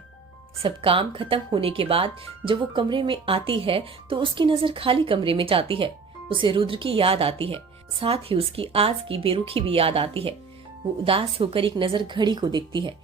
सब काम खत्म होने के बाद जब वो कमरे में आती है तो उसकी नजर खाली कमरे में जाती है। उसे रुद्र की याद आती है, साथ ही उसकी आज की बेरुखी भी याद आती है। वो उदास होकर एक नजर घड़ी को देखती है।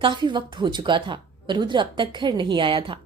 काफी वक्त हो चुका था, रुद्र अब तक घर नहीं आया था।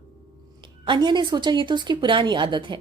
अन्या ने सोचा ये तो उसकी पुरानी आदत है,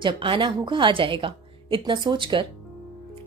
जब आना होगा आ जाएगा। इतना सोचकर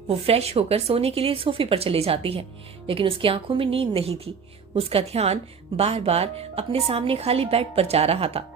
वो फ्रेश होकर सोने के लिए सोफे पर चले जाती है, लेकिन उसकी आंखों में नींद नहीं थी। उसका ध्यान बार बार अपने सामने खाली बेड पर जा रहा था।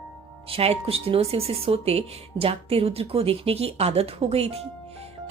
शायद कुछ दिनों से उसे सोते जागते रुद्र को देखने की आदत हो गई थी।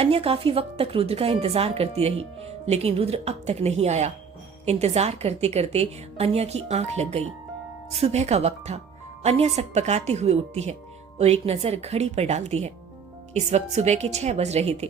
अन्या काफी वक्त तक रुद्र का इंतजार करती रही, लेकिन रुद्र अब तक नहीं आया। इंतजार करते करते अन्या की आंख लग गई। सुबह का वक्त था। अन्या सकपकाते हुए उठती है और एक नजर घड़ी पर डालती है। इस वक्त सुबह के 6 बज रहे थे।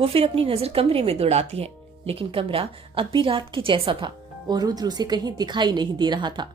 वो फिर अपनी नजर कमरे में दौड़ाती है, लेकिन कमरा अब भी रात के जैसा था और रुद्र उसे कहीं दिखाई नहीं दे रहा था।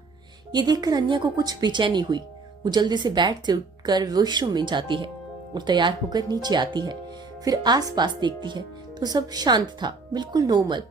ये देखकर अन्या को कुछ बेचैनी हुई। वो जल्दी से बेड से उठकर वॉशरूम में जाती है और तैयार होकर नीचे आती है। फिर आसपास देखती है तो सब शांत था, बिल्कुल नॉर्मल।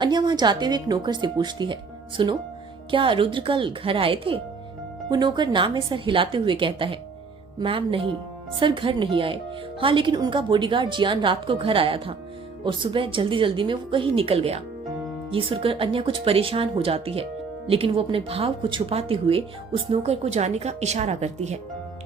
अन्या वहां जाते हुए एक नौकर से पूछती है, सुनो, क्या रुद्र कल घर आए थे? वो नौकर नाम में सर हिलाते हुए कहता है, मैम नहीं, सर घर नहीं आए। हाँ, लेकिन उनका बॉडीगार्ड जियान रात को घर आया था और सुबह जल्दी जल्दी में वो कहीं निकल गया। ये सुनकर अन्या कुछ परेशान हो जाती है, लेकिन वो अपने भाव को छुपाते हुए उस नौकर को जाने का इशारा करती है।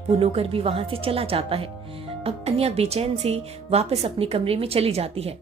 वो नौकर भी वहां से चला जाता है। अब अन्या बेचैन से वापस अपने कमरे में चली जाती है।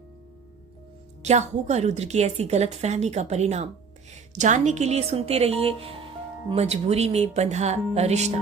क्या होगा रुद्र की ऐसी गलतफहमी का परिणाम? जानने के लिए सुनते रहिए मजबूरी में बंधा रिश्ता।